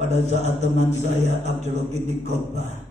Pada saat teman saya Abdul Rohim khotbah,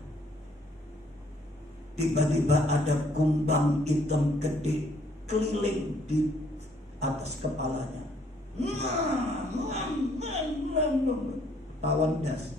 tiba-tiba ada kumbang hitam gede keliling di atas kepalanya. Tawon das.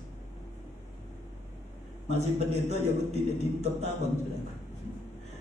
Masih pendeta ya tidak ditutup tawon, saudara.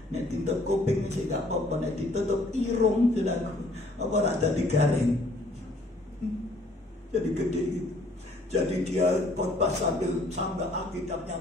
Nek ditutup kuping sih gak apa-apa, nek ditutup irung, saudara, apa ada digaring. Jadi gede gitu. Jadi dia khotbah sambil Alkitabnya.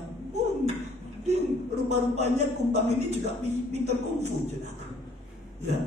Rupa-rupanya kumbang ini juga pintar kungfu, saudara. Ya,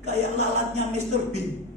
kayak lalatnya Mr. Bean.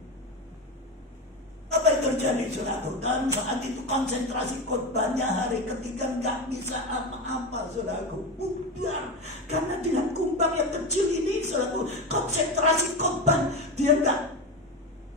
Apa yang terjadi, saudara? Dan saat itu konsentrasi khotbahnya hari ketiga nggak bisa apa-apa, saudara. Udah, karena dengan kumbang yang kecil ini, saudara, konsentrasi khotbah dia nggak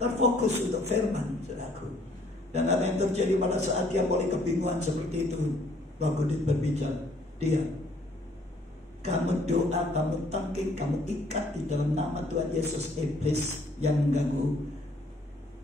terfokus untuk firman, saudara. Dan apa yang terjadi pada saat dia mulai kebingungan seperti itu, Roh Kudus berbicara, dia, kamu doa, kamu tangking, kamu ikat di dalam nama Tuhan Yesus iblis yang mengganggu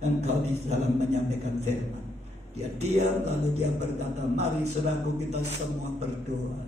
engkau di dalam menyampaikan firman. Dia diam, lalu dia berkata, mari saudaraku kita semua berdoa.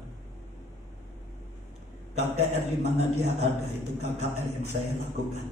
KKR di mana dia ada, itu KKR yang saya lakukan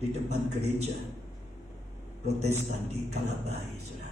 di depan gereja Protestan di Kalabai, saudaraku.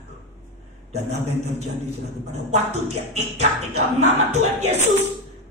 Dan apa yang terjadi, saudaraku, pada waktu dia ikat di dalam nama Tuhan Yesus,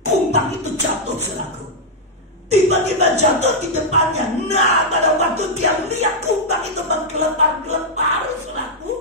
kumbang itu jatuh, saudaraku. Tiba-tiba jatuh di depannya. Nah, pada waktu dia lihat kumbang itu menggelepar-gelepar, saudaraku,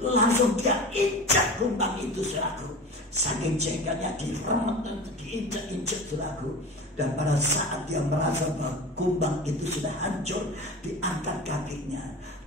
langsung dia injak kumbang itu, saudaraku. Saking cengkanya diremet dan diinjak-injak, saudaraku. Dan pada saat dia merasa bahwa kumbang itu sudah hancur, diangkat kakinya.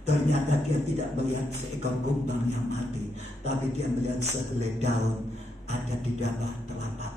Ternyata dia tidak melihat seekor kumbang yang mati, tapi dia melihat sehelai daun ada di bawah telapak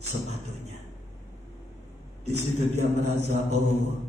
sepatunya. Di situ dia merasa, oh,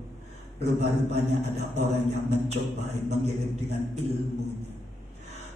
rupa-rupanya ada orang yang mencoba mengirim dengan ilmunya.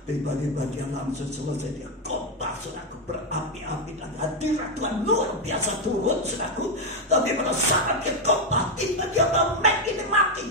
Tiba-tiba dia langsung selesai, dia khotbah, saudaraku, berapi-api, dan hadirat Tuhan luar biasa turun, saudaraku. Tapi pada saat dia khotbah, tiba-tiba Mac ini mati.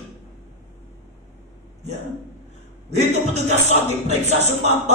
Ya, itu petugas sound diperiksa semua,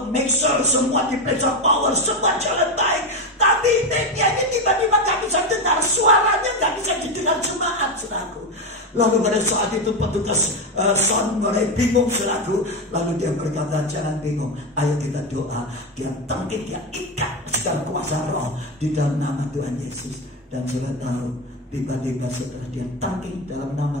mixer semua diperiksa, power semua jalan baik. Tapi Mac-nya ini tiba-tiba gak bisa dengar, suaranya gak bisa didengar jemaat, saudaraku. Lalu pada saat itu petugas sound mulai bingung, saudaraku. Lalu dia berkata, jangan bingung, ayo kita doa. Dia tangkit, dia ikat segala kuasa roh di dalam nama Tuhan Yesus. Dan saudara tahu, tiba-tiba setelah dia tangkit dalam nama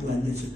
Tuhan Yesus,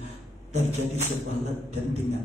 terjadi sebuah dentingan,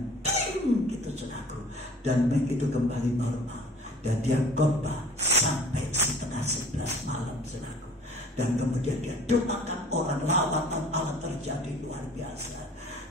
gitu, saudaraku. Dan Mac itu kembali normal. Dan dia khotbah sampai setengah 11 malam, saudaraku. Dan kemudian dia doakan orang, lawatan Allah terjadi luar biasa.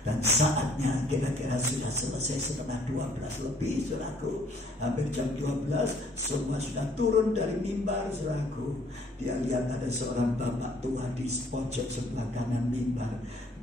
Dan saatnya kira-kira sudah selesai setengah 12 lebih, saudaraku. Hampir jam 12, semua sudah turun dari mimbar, saudaraku. Dia lihat ada seorang bapak tua di pojok sebelah kanan mimbar,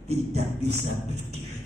tidak bisa berdiri.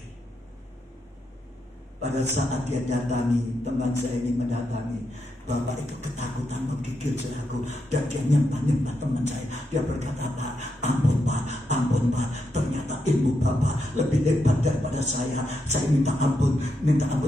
Pada saat dia datangi, teman saya ini mendatangi, bapak itu ketakutan menggigil, saudaraku. Dan dia nyembah-nyembah teman saya. Dia berkata, Pak, ampun Pak, ternyata ilmu bapak lebih hebat daripada saya. Saya minta ampun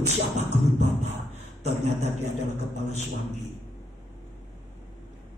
siapa guru bapak. Ternyata dia adalah kepala suami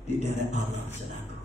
di daerah Allah, saudaraku.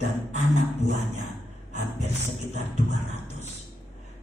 Dan anak buahnya hampir sekitar 200.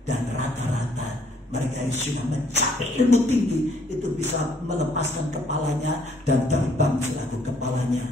Dan rata-rata mereka yang sudah mencapai ilmu tinggi itu bisa melepaskan kepalanya dan terbang, saudaraku, kepalanya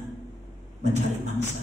mencari mangsa.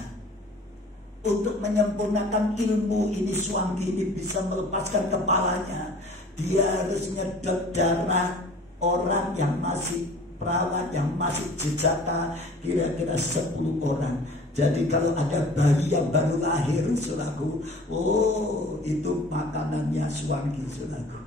Untuk menyempurnakan ilmu ini, Suanggi ini bisa melepaskan kepalanya. Dia harus nyedot darah orang yang masih perawat, yang masih jejaka, kira-kira 10 orang. Jadi kalau ada bayi yang baru lahir, saudaraku, oh, itu makanannya Suanggi, saudaraku.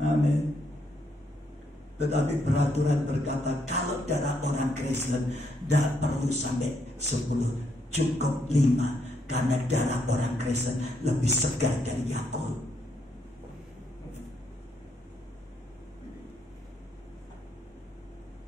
Amin. Tetapi peraturan berkata kalau darah orang Kristen tidak perlu sampai 10, cukup 5. Karena darah orang Kristen lebih segar dari Yakult.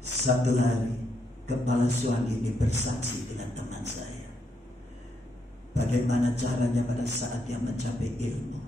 Satu hari kepala suan ini bersaksi dengan teman saya. Bagaimana caranya pada saat dia mencapai ilmu,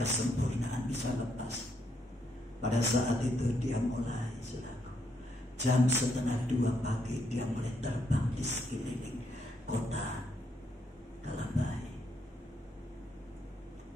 kesempurnaan bisa lepas. Pada saat itu dia mulai, saudaraku, jam 1:30 pagi dia mulai terbang di sekeliling kota Kalabai.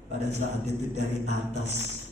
Pada saat itu dari atas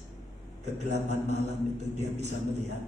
kegelapan malam itu dia bisa melihat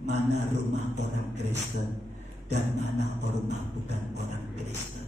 mana rumah orang Kristen dan mana rumah bukan orang Kristen.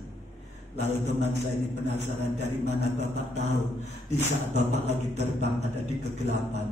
Lalu teman saya ini penasaran, dari mana Bapak tahu di saat Bapak lagi terbang ada di kegelapan?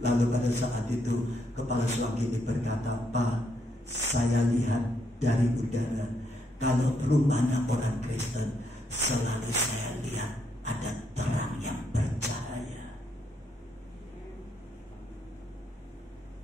Lalu pada saat itu kepala suami ini berkata, Pak, saya lihat dari udara kalau rumahnya orang Kristen selalu saya lihat ada terang yang bercahaya.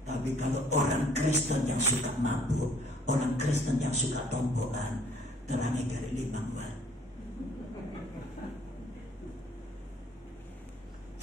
Tapi kalau orang Kristen yang suka mabuk, orang Kristen yang suka tombokan, terangnya dari 5 watt.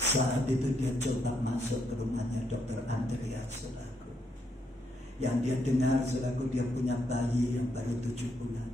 Saat itu dia coba masuk ke rumahnya Dr. Andreas, saudaraku. Yang dia dengar, saudaraku, dia punya bayi yang baru 7 bulan.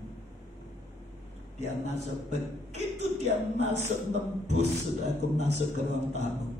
Dia masuk, begitu dia masuk nembus, saudaraku, masuk ke ruang tamu.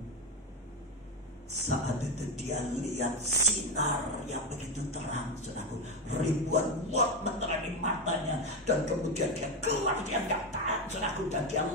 Saat itu dia lihat sinar yang begitu terang, saudaraku. Ribuan watt menerangi matanya. Dan kemudian dia keluar, dia nggak tahan, saudaraku. Dan dia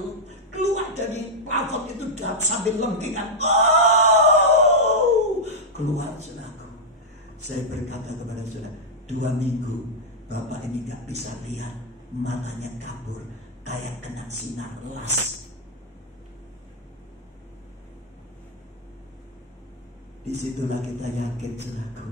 keluar dari plafon itu sambil lengkingan. Oh, keluar, saudaraku. Saya berkata kepada saudara, 2 minggu Bapak ini nggak bisa lihat, matanya kabur kayak kena sinar las. Disitulah kita yakin, saudaraku,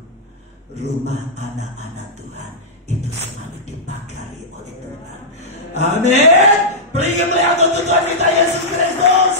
rumah anak-anak Tuhan itu selalu dipagari oleh Tuhan. Amin. Beri kemuliaan untuk Tuhan kita Yesus Kristus.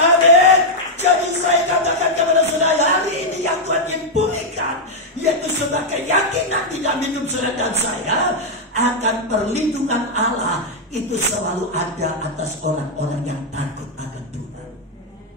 Amin. Jadi saya katakan kepada saudara, hari ini yang Tuhan ingin pulihkan, yaitu sebagai keyakinan di dalam hidup saudara dan saya, akan perlindungan Allah itu selalu ada atas orang-orang yang takut akan Tuhan.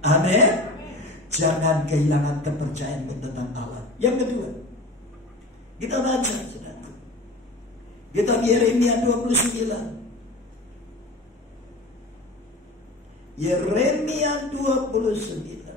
Amin. Jangan kehilangan kepercayaan tentang Allah. Yang kedua, kita baca, saudara. Kitab Yeremia 29. Yeremia 29.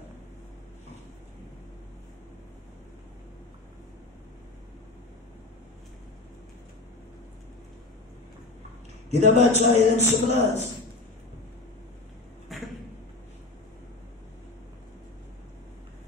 Kita baca ayat 11.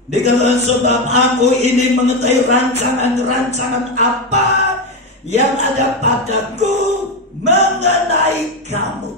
Dikatakan, sebab aku ini mengetahui rancangan-rancangan apa yang ada padaku mengenai kamu.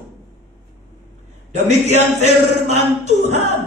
Demikian firman Tuhan.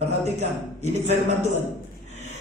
Perhatikan, ini firman Tuhan.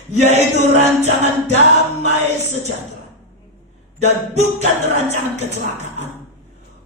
Yaitu rancangan damai sejahtera dan bukan rancangan kecelakaan,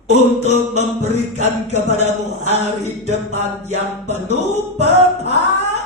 untuk memberikan kepadamu hari depan yang penuh pengharapan.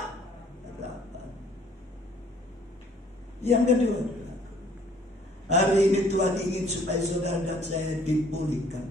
Yang kedua, hari ini Tuhan ingin supaya saudara dan saya dipulihkan,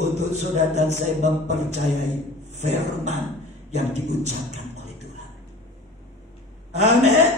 untuk saudara dan saya mempercayai firman yang diucapkan oleh Tuhan. Amin.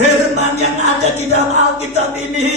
Firman yang ada di dalam Alkitab ini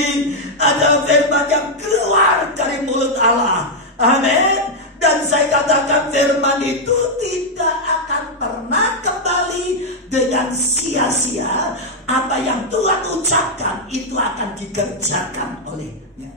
adalah firman yang keluar dari mulut Allah. Amin. Dan saya katakan firman itu tidak akan pernah kembali dengan sia-sia. Apa yang Tuhan ucapkan itu akan dikerjakan olehnya.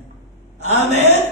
Amin.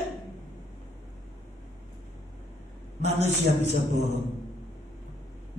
Manusia bisa bohong,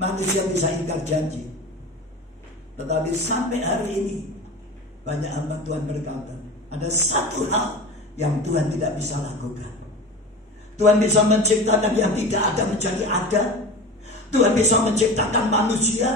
manusia bisa ingkar janji, tetapi sampai hari ini banyak hamba Tuhan berkata, ada satu hal yang Tuhan tidak bisa lakukan. Tuhan bisa menciptakan yang tidak ada menjadi ada. Tuhan bisa menciptakan manusia.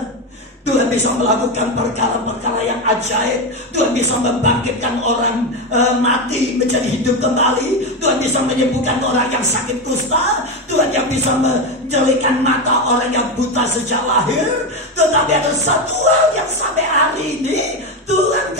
Tuhan bisa melakukan perkara-perkara yang ajaib. Tuhan bisa membangkitkan orang mati menjadi hidup kembali. Tuhan bisa menyembuhkan orang yang sakit kusta. Tuhan yang bisa menjelikan mata orang yang buta sejak lahir. Tetapi ada satu hal yang sampai hari ini Tuhan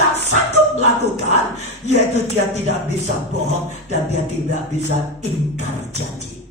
lakukan, yaitu dia tidak bisa bohong dan dia tidak bisa ingkar janji.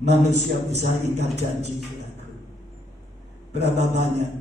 Manusia bisa ingkar janji, saudaraku. Berapa banyak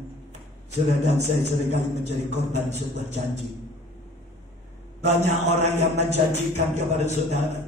saudara dan saya seringkali menjadi korban sebuah janji. Banyak orang yang menjanjikan kepada saudara,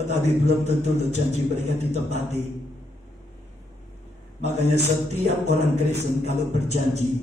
tetapi belum tentu janji mereka ditepati. Makanya setiap orang Kristen kalau berjanji,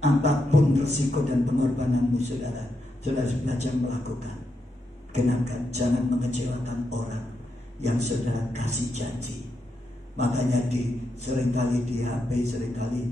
apapun risiko dan pengorbananmu saudara belajar melakukan. Kenakan, jangan mengecewakan orang yang saudara kasih janji. Makanya seringkali di HP seringkali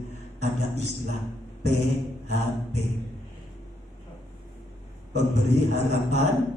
ada istilah PHP, pemberi harapan.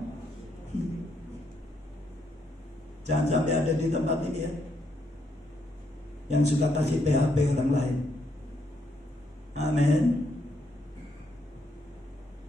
Jangan sampai ada di tempat ini ya yang suka kasih PHP orang lain. Amin.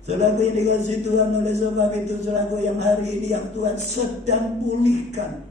Saudaraku yang dikasih Tuhan, oleh sebab itu saudaraku yang hari ini yang Tuhan sedang pulihkan,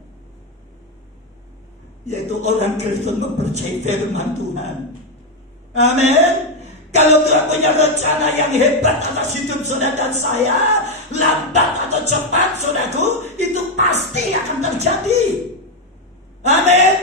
yaitu orang Kristen mempercayai firman Tuhan. Amin. Kalau Tuhan punya rencana yang hebat atas hidup saudara dan saya, lambat atau cepat saudaraku, itu pasti akan terjadi. Amin.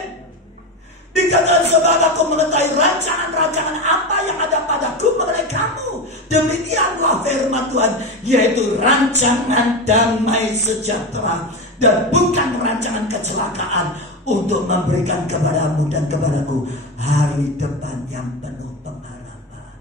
Dikatakan sebab aku mengetahui rancangan-rancangan apa yang ada padaku mengenai kamu. Demikianlah firman Tuhan, yaitu rancangan damai sejahtera dan bukan rancangan kecelakaan, untuk memberikan kepadamu dan kepadaku hari depan yang penuh pengharapan.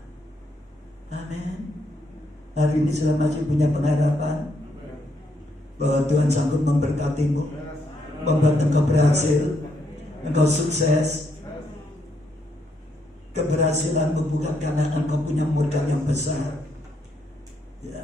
Amin. Hari ini sudah masih punya pengharapan bahwa Tuhan sanggup memberkatimu, membuat engkau berhasil, engkau sukses. Keberhasilanmu bukan karena engkau punya modal yang besar. Ya.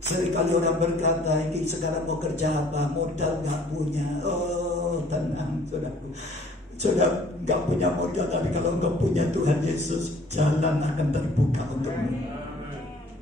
Seringkali orang berkata, ini sekarang mau kerja apa? Modal gak punya. Oh, tenang, saudaraku. Saudara gak punya modal, tapi kalau engkau punya Tuhan Yesus, jalan akan terbuka untukmu.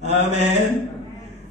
Amin.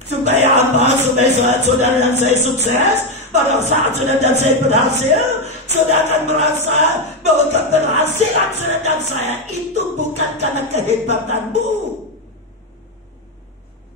Supaya apa? Supaya saudara dan saya sukses. Pada saat saudara dan saya berhasil, saudara akan merasa bahwa keberhasilan saudara dan saya itu bukan karena kehebatanmu.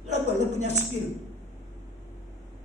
Saudara boleh punya skill,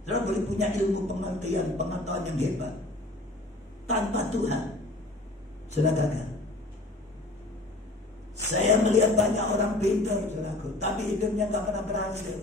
saudara boleh punya ilmu pengertian, pengetahuan yang hebat. Tanpa Tuhan, saudara gagal. Saya melihat banyak orang pintar, saudaraku, tapi hidupnya gak pernah berhasil.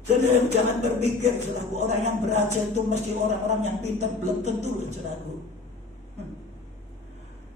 Saudara jangan berpikir, saudaraku, orang yang berhasil itu mesti orang-orang yang pintar. Belum tentu, saudaraku.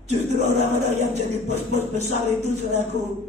Justru orang-orang yang jadi bos-bos besar itu, saudaraku,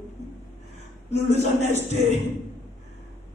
lulusan SD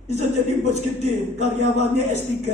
bisa jadi bos gede, karyawannya S3.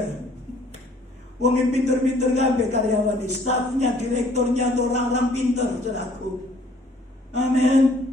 Wong yang pinter-pinter kabeh karyawan, stafnya, direkturnya itu orang-orang pinter, saudaraku. Amin.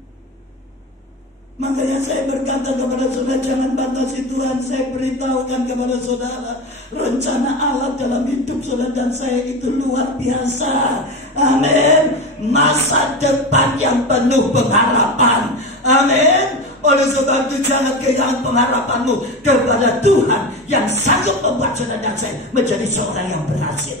Makanya saya berkata kepada saudara, jangan batasi Tuhan. Saya beritahukan kepada saudara, rencana Allah dalam hidup saudara dan saya itu luar biasa. Amin. Masa depan yang penuh pengharapan. Amin. Oleh sebab itu jangan kehilangan pengharapanmu kepada Tuhan yang sanggup membuat saudara dan saya menjadi seorang yang berhasil.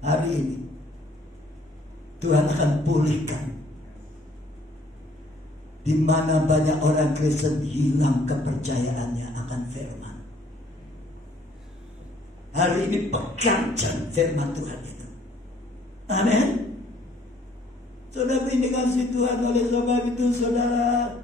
Hari ini Tuhan akan pulihkan di mana banyak orang Kristen hilang kepercayaannya akan firman. Hari ini pegang firman Tuhan itu. Amin. Saudara ini kasih Tuhan, oleh sebab itu saudara,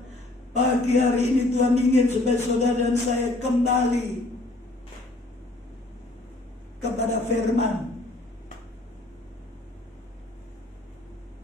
pagi hari ini Tuhan ingin supaya saudara dan saya kembali kepada firman.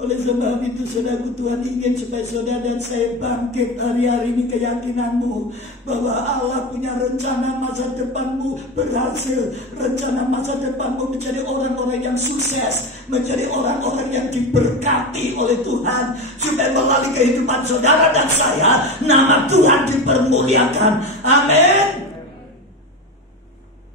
Oleh sebab itu saudaraku, Tuhan ingin supaya saudara dan saya bangkit hari-hari ini keyakinanmu bahwa Allah punya rencana masa depanmu berhasil, rencana masa depanmu menjadi orang-orang yang sukses, menjadi orang-orang yang diberkati oleh Tuhan, supaya melalui kehidupan saudara dan saya nama Tuhan dipermuliakan. Amin.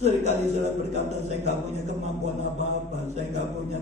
Seringkali saudara berkata, saya gak punya kemampuan apa-apa, saya gak punya.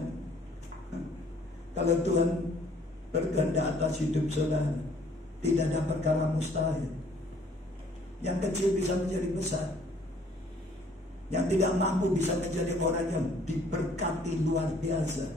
Kalau Tuhan berkehendak atas hidup saudara, tidak ada perkara mustahil. Yang kecil bisa menjadi besar, yang tidak mampu bisa menjadi orang yang diberkati luar biasa.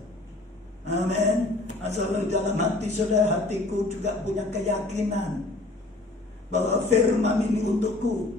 Amin. Asal dalam hati saudara, hatiku juga punya keyakinan bahwa firman ini untukku.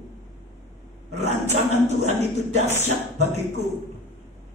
Rancangan Tuhan itu dahsyat bagiku.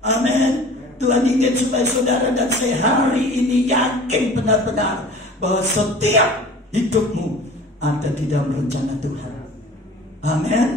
Amin. Tuhan ingin supaya saudara dan saya hari ini yakin benar-benar bahwa setiap hidupmu ada di dalam rencana Tuhan. Amin.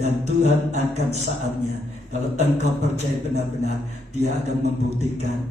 Dan Tuhan akan saatnya, kalau engkau percaya benar-benar, Dia akan membuktikan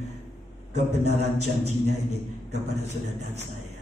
kebenaran janjinya ini kepada saudara dan saya.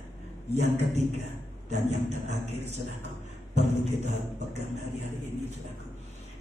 Yang ketiga dan yang terakhir, saudaraku, perlu kita pegang hari-hari ini, saudaraku.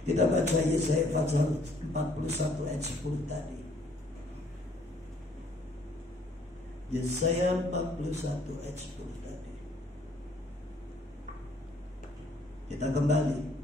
Kita baca Yesaya pasal 41 ayat 10 tadi. Yesaya 41 ayat 10 tadi. Kita kembali.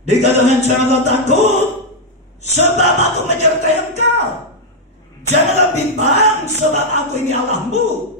Dikatakan janganlah takut, sebab aku menyertai engkau. Janganlah bimbang, sebab aku ini Allahmu.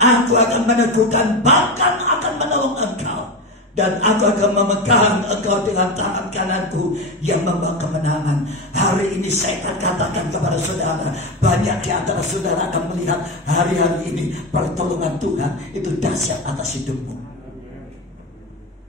Aku akan meneguhkan, bahkan akan menolong engkau. Dan aku akan memegang engkau dengan tangan kananku yang membawa kemenangan. Hari ini saya akan katakan kepada saudara, banyak di antara saudara akan melihat hari-hari ini pertolongan Tuhan itu dahsyat atas hidupmu.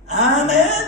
Amin.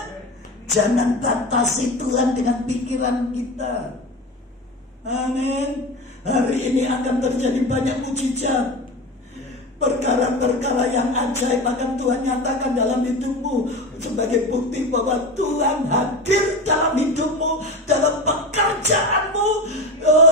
Jangan batasi Tuhan dengan pikiran kita. Amin. Hari ini akan terjadi banyak mujizat. Perkara-perkara yang ajaib akan Tuhan nyatakan dalam hidupmu sebagai bukti bahwa Tuhan hadir dalam hidupmu, dalam pekerjaanmu,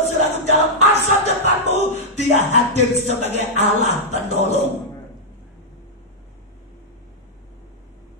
selalu dalam masa depanmu. Dia hadir sebagai Allah penolong.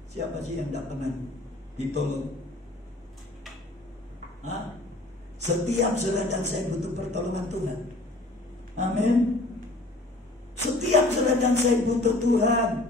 Siapa sih yang tidak pernah ditolong? Setiap saudara dan saya butuh pertolongan Tuhan. Amin. Setiap saudara dan saya butuh Tuhan.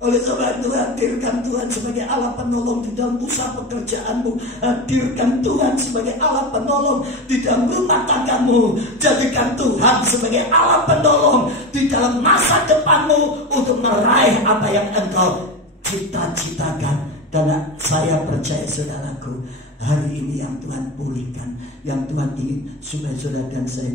Oleh sebab itu, hadirkan Tuhan sebagai Allah penolong di dalam usaha pekerjaanmu. Hadirkan Tuhan sebagai Allah penolong di dalam rumah tanggamu. Jadikan Tuhan sebagai Allah penolong di dalam masa depanmu untuk meraih apa yang engkau cita-citakan. Karena saya percaya, saudaraku, hari ini yang Tuhan pulihkan, yang Tuhan ingin supaya saudara dan saya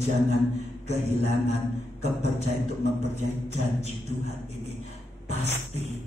jangan kehilangan kepercayaan untuk mempercayai janji Tuhan ini pasti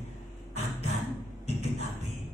akan digenapi.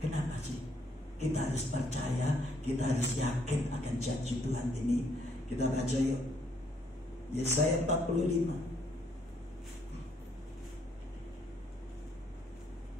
Kenapa sih? Kita harus percaya, kita harus yakin akan janji Tuhan ini. Kita baca yuk. Yesaya 45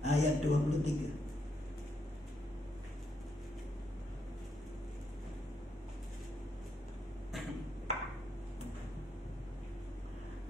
ayat 23.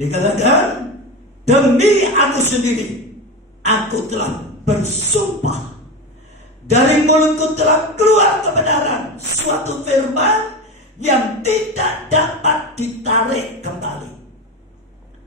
Dikatakan, demi aku sendiri, aku telah bersumpah, dari mulutku telah keluar kebenaran, suatu firman yang tidak dapat ditarik kembali.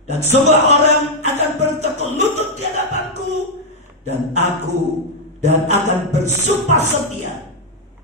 Dan semua orang akan bertekuk lutut di hadapanku, dan aku akan bersumpah setia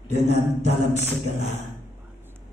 dengan dalam segala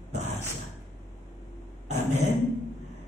bahasa. Amin.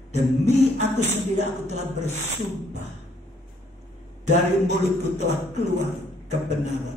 Demi aku sendiri, aku telah bersumpah, dari mulutku telah keluar kebenaran,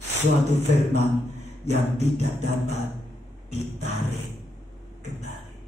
suatu firman yang tidak dapat ditarik kembali.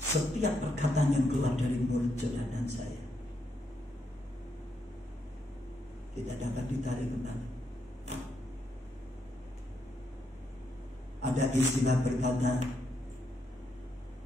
Setiap perkataan yang keluar dari mulut saudara dan saya tidak dapat ditarik kembali. Ada istilah berkata,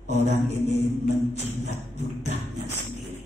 orang ini menjilat ludahnya sendiri.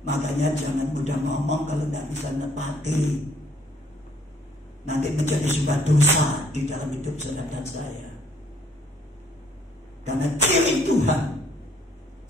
Makanya jangan mudah ngomong kalau tidak bisa nepati. Nanti menjadi sebuah dosa di dalam hidup saudara dan saya. Karena ciri Tuhan,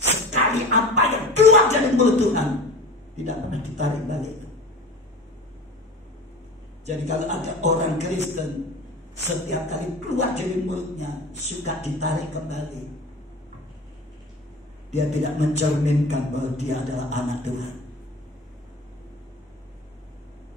sekali apa yang keluar dari mulut Tuhan tidak pernah ditarik balik. Jadi kalau ada orang Kristen, setiap kali keluar dari mulutnya suka ditarik kembali, dia tidak mencerminkan bahwa dia adalah anak Tuhan.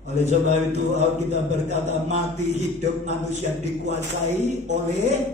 Oleh sebab itu Alkitab berkata, mati hidup manusia dikuasai oleh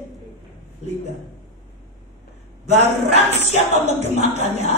lidah. Barang siapa menggemakannya,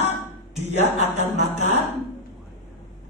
dia akan makan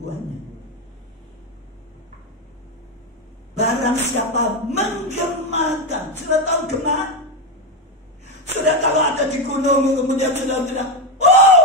buahnya. Barang siapa menggemakan, sudah tahu gema? Sudah kalau ada di gunung kemudian sudah tidak, oh,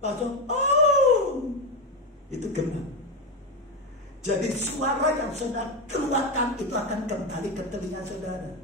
langsung, oh, itu gema. Jadi suara yang saudara keluarkan itu akan kembali ke telinga saudara.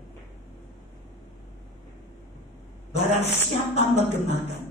Barang siapa menggemakan,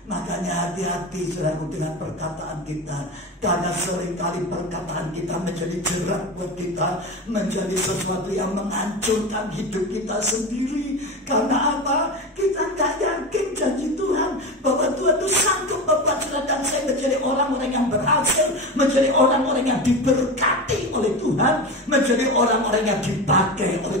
makanya hati-hati saudara dengan perkataan kita, karena seringkali perkataan kita menjadi jerat buat kita, menjadi sesuatu yang menghancurkan hidup kita sendiri. Karena apa? Kita gak yakin janji Tuhan bahwa Tuhan itu sanggup membuat saudara dan saya menjadi orang-orang yang berhasil, menjadi orang-orang yang diberkati oleh Tuhan, menjadi orang-orang yang dipakai oleh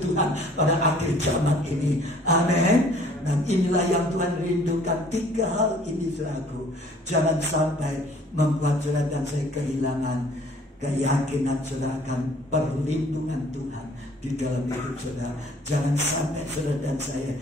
Tuhan pada akhir zaman ini. Amin. Dan inilah yang Tuhan rindukan. 3 hal ini saudaraku. Jangan sampai membuat saudara dan saya kehilangan keyakinan saudara akan perlindungan Tuhan di dalam hidup saudara. Jangan sampai saudara dan saya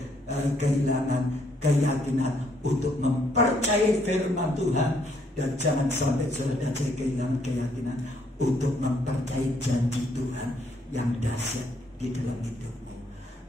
kehilangan keyakinan untuk mempercayai firman Tuhan. Dan jangan sampai saudara dan saya kehilangan keyakinan untuk mempercayai janji Tuhan yang dahsyat di dalam hidupmu.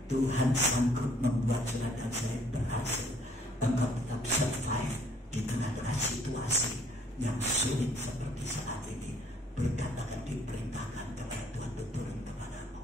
Tuhan sanggup membuat saudara dan saya berhasil. Engkau tetap survive di tengah-tengah situasi yang sulit seperti saat ini. Berkat akan diperintahkan kepada Tuhan untuk turun kepadamu.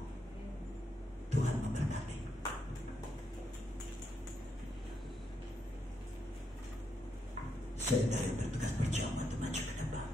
Tuhan memberkati. Saudara yang bertugas berjuang untuk maju ke depan.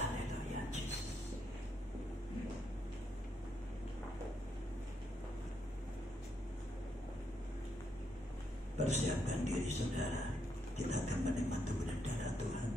Haleluya, Yesus. Persiapkan diri saudara, kita akan menikmati tubuh dan darah Tuhan.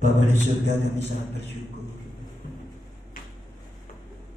Bapa di surga, kami sangat bersyukur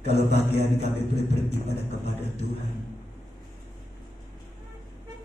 kalau pagi hari kami boleh beribadah kepada Tuhan.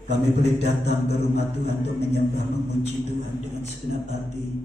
Kami boleh datang ke rumah Tuhan untuk menyembah, memuji Tuhan dengan segenap hati.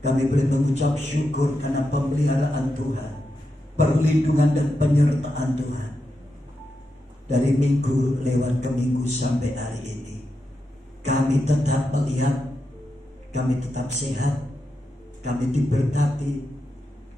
Kami boleh mengucap syukur karena pemeliharaan Tuhan, perlindungan dan penyertaan Tuhan dari minggu lewat ke minggu sampai hari ini. Kami tetap melihat, kami tetap sehat, kami diberkati,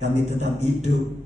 kami tetap hidup.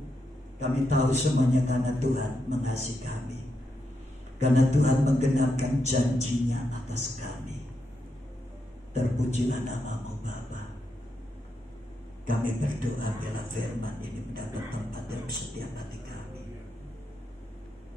Kami tahu semuanya karena Tuhan mengasihi kami, karena Tuhan menggenapkan janjinya atas kami. Terpujilah nama-Mu Bapa. Kami berdoa biarlah firman ini mendapat tempat dalam setiap hati kami.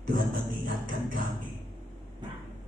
Tuhan mengingatkan kami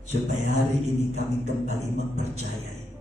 supaya hari ini kami kembali mempercayai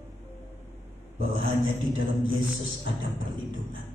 bahwa hanya di dalam Yesus ada perlindungan.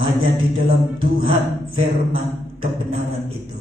Hanya di dalam Tuhan firman kebenaran itu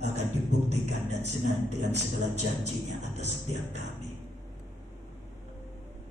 akan dibuktikan dan dengan segala janjinya atas setiap kami.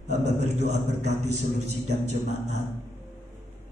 Hamba berdoa berkati seluruh sidang jemaat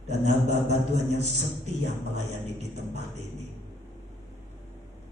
dan hamba-hamba Tuhan yang setia melayani di tempat ini.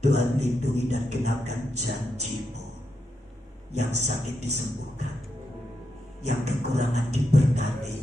Tuhan lindungi dan genapkan janji-Mu. Yang sakit disembuhkan, yang kekurangan diberkati,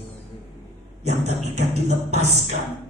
yang terikat dilepaskan,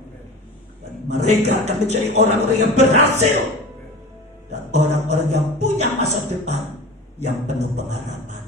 dan mereka akan menjadi orang-orang yang berhasil dan orang-orang yang punya masa depan yang penuh pengharapan.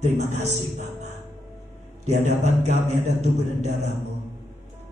Terima kasih Bapa. Di hadapan kami ada tubuh dan darah-Mu.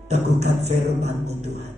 Teguhkan firman-Mu Tuhan.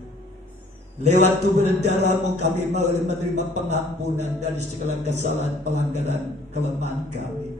Lewat tubuh dan darah-Mu kami boleh menerima pengampunan dari segala kesalahan, pelanggaran, kelemahan kami.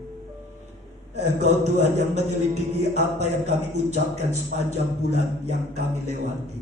Engkau Tuhan yang menyelidiki apa yang kami ucapkan sepanjang bulan yang kami lewati.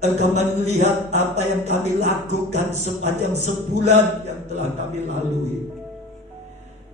Engkau melihat apa yang kami lakukan sepanjang sebulan yang telah kami lalui.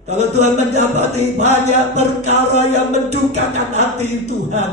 Kalau Tuhan mendapati banyak perkara yang mendukakan hati Tuhan,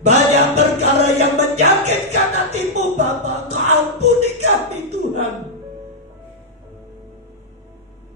banyak perkara yang menyakitkan hati-Mu Bapa, Kau ampuni kami Tuhan.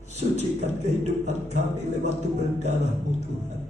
Sucikan kehidupan kami lewat tubuh dan darah-Mu Tuhan.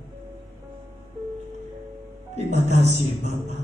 Terima kasih Bapa.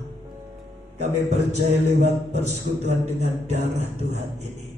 Kami percaya lewat persekutuan dengan darah Tuhan ini,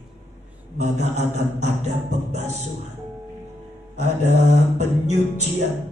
maka akan ada pembasuhan, ada penyucian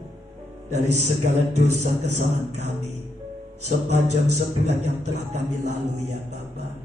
dari segala dosa kesalahan kami sepanjang sebulan yang telah kami lalui ya Bapa.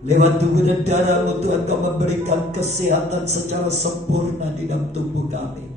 Lewat tubuh dan darah-Mu Tuhan, Kau memberikan kesehatan secara sempurna di dalam tubuh kami.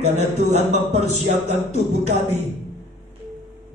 Karena Tuhan mempersiapkan tubuh kami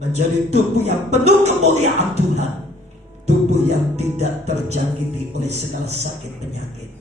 menjadi tubuh yang penuh kemuliaan Tuhan. Tubuh yang tidak terjangkiti oleh segala sakit penyakit.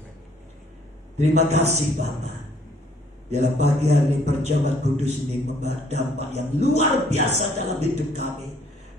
Terima kasih Bapa. Dalam pagi hari perjamuan kudus ini membawa dampak yang luar biasa dalam hidup kami.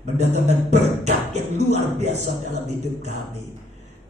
Mendatangkan berkat yang luar biasa dalam hidup kami.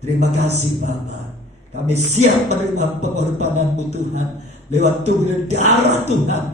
Terima kasih Bapa. Kami siap menerima pengorbanan-Mu Tuhan lewat tubuh dan darah Tuhan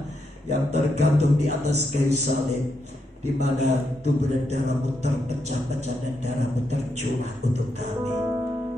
yang tergantung di atas kayu salib, di mana tubuh dan darah-Mu terpecah-pecah dan darah-Mu tercurah untuk kami.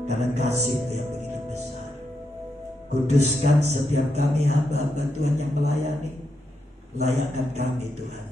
Karena kasih-Mu yang begitu besar. Kuduskan setiap kami hamba-hamba Tuhan yang melayani. Layakkan kami Tuhan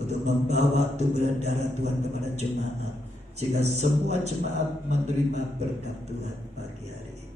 untuk membawa tubuh dan darah Tuhan kepada jemaat, sehingga semua jemaat menerima berkat Tuhan pagi hari ini.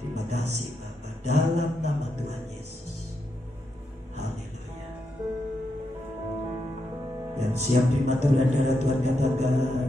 Terima kasih Bapa, dalam nama Tuhan Yesus. Haleluya. Yang siap terima tubuh dan darah Tuhan katakan amin.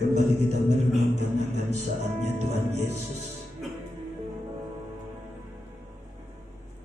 Kembali kita merenungkan akan saatnya Tuhan Yesus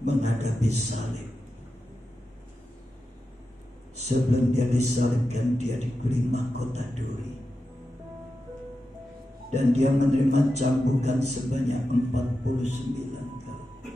menghadapi salib. Sebelum dia disalibkan, dia diberi mahkota duri. Dan dia menerima cambukan sebanyak 49 kali.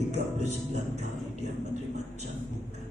39 kali dia menerima cambukan.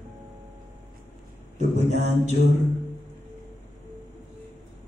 Tubuhnya hancur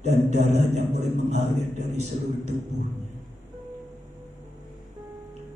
dan darahnya mulai mengalir dari seluruh tubuhnya.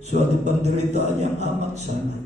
Suatu penderitaan yang amat sangat.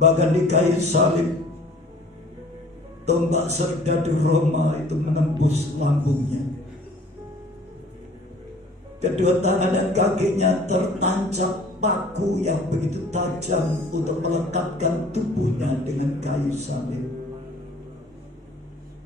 Bahkan di kayu salib, tombak serdadu Roma itu menembus lambungnya. Kedua tangan dan kakinya tertancap paku yang begitu tajam untuk melekatkan tubuhnya dengan kayu salib.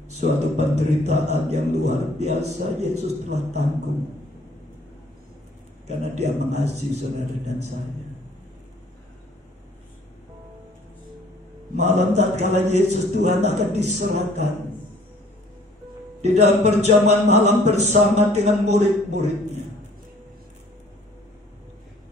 Suatu penderitaan yang luar biasa Yesus telah tanggung, karena dia mengasihi saudara dan saya. Malam tatkala Yesus Tuhan akan diserahkan, di dalam perjamuan malam bersama dengan murid-muridnya,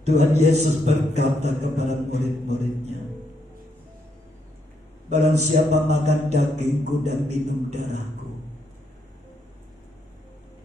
Tuhan Yesus berkata kepada murid-muridnya, barang siapa makan dagingku dan minum darahku,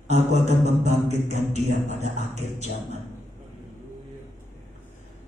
aku akan membangkitkan dia pada akhir zaman.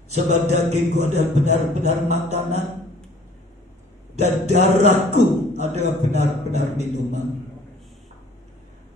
Sebab dagingku adalah benar-benar makanan, dan darahku adalah benar-benar minuman.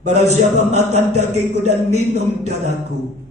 Barang siapa makan dagingku dan minum darahku,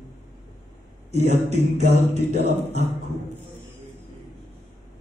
ia tinggal di dalam aku,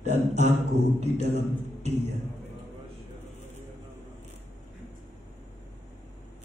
dan aku di dalam dia.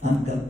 Angkat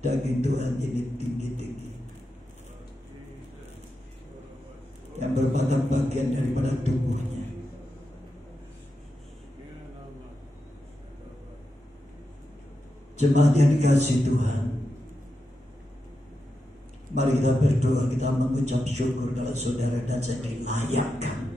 daging Tuhan ini tinggi-tinggi, yang merupakan bagian daripada tubuhnya. Jemaat yang dikasihi Tuhan, mari kita berdoa, kita mengucap syukur kalau saudara dan saya dilayakkan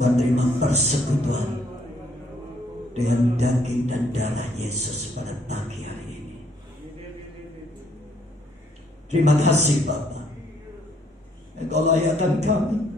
menerima persekutuan dengan daging dan darah Yesus pada pagi hari ini. Terima kasih Bapa, Engkau layakkan kami,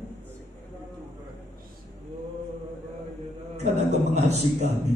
karena Engkau mengasihi kami.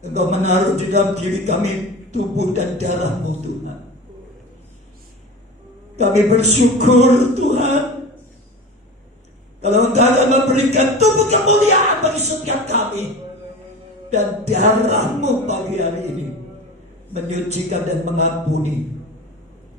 Engkau menaruh di dalam diri kami tubuh dan darah-Mu Tuhan. Kami bersyukur Tuhan, kalau Engkau akan memberikan tubuh kemuliaan bagi setiap kami, dan darah-Mu pagi hari ini menyucikan dan mengampuni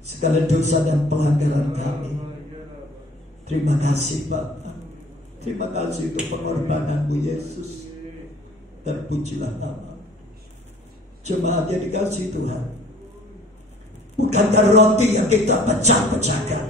segala dosa dan pelanggaran kami. Terima kasih Bapa, terima kasih untuk pengorbanan-Mu Yesus. Terpujilah nama. Jemaat yang dikasihi Tuhan, bukankah roti yang kita pecah-pecahkan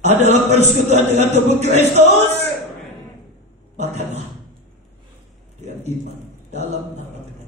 adalah persekutuan dengan tubuh Kristus? Makanlah dengan iman dalam nama Tuhan.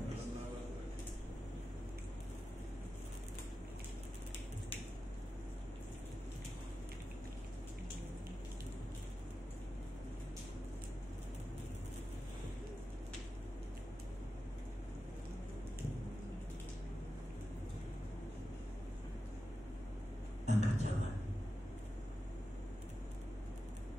Angkat cawan.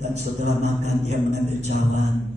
Dan setelah makan ia mengambil cawan,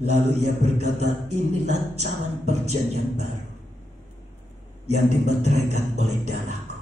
lalu ia berkata, inilah cawan perjanjian baru yang dimeteraikan oleh darahku.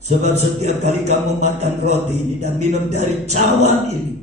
Sebab setiap kali kamu makan roti ini dan minum dari cawan ini,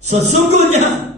sesungguhnya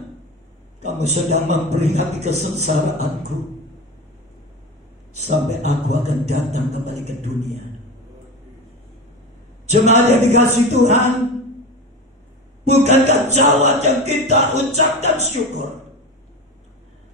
kamu sedang memperingati kesengsaraanku sampai aku akan datang kembali ke dunia. Jemaat yang dikasihi Tuhan, bukankah cawan yang kita ucapkan syukur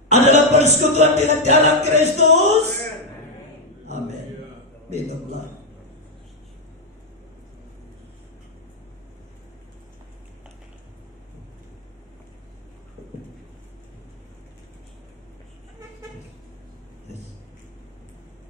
adalah persekutuan dengan darah Kristus? Amin. Minumlah.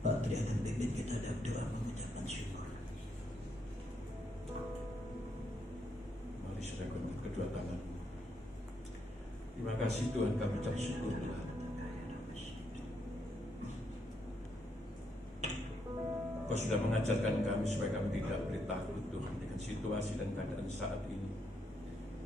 Pak Tri akan pimpin kita dalam doa mengucapkan syukur. Mari serahkan kedua tangan. Terima kasih Tuhan, kami ucap syukur Tuhan. Kau sudah mengajarkan kami supaya kami tidak boleh takut Tuhan dengan situasi dan keadaan saat ini.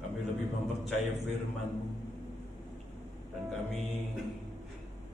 Kami lebih mempercayai firman-Mu, dan kami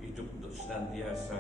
hidup untuk senantiasa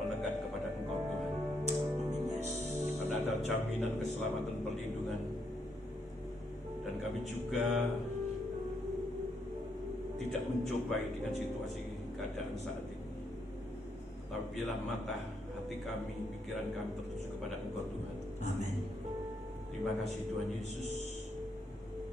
melekat kepada Engkau Tuhan. Karena ada jaminan keselamatan perlindungan, dan kami juga tidak mencobai dengan situasi keadaan saat ini. Tapi biarlah mata hati kami, pikiran kami tertuju kepada Engkau Tuhan. Amin. Terima kasih Tuhan Yesus.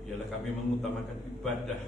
Biarlah kami mengutamakan ibadah,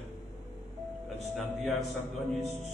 dan senantiasa Tuhan Yesus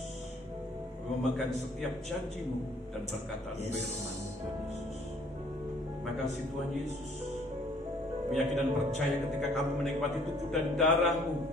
memegang setiap janji-Mu dan perkataan firman-Mu, Tuhan Yesus. Terima kasih Tuhan Yesus. Meyakinkan dan percaya ketika kami menikmati tubuh dan darah-Mu,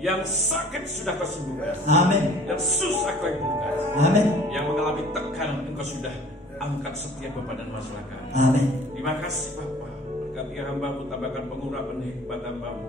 yang sakit sudah Kau sembuhkan. Amin. Yang susah Kau hidupkan. Amin. Yang mengalami tekanan Engkau sudah angkat setiap beban dan masalah kami. Amin. Terima kasih Bapa. Berkati hamba-Mu, tambahkan pengurapan hikmat hamba-Mu,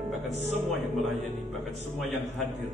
dan bahkan semua yang melayani, bahkan semua yang hadir,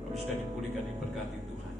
kami sudah dipulihkan, diberkati Tuhan.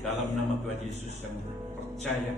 Dalam nama Tuhan Yesus yang percaya,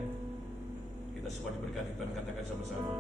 kita semua diberkati Tuhan. Katakan sama-sama.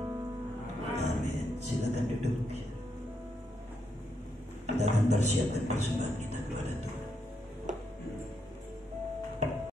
Amin. Silakan duduk. Kita akan persiapkan persembahan.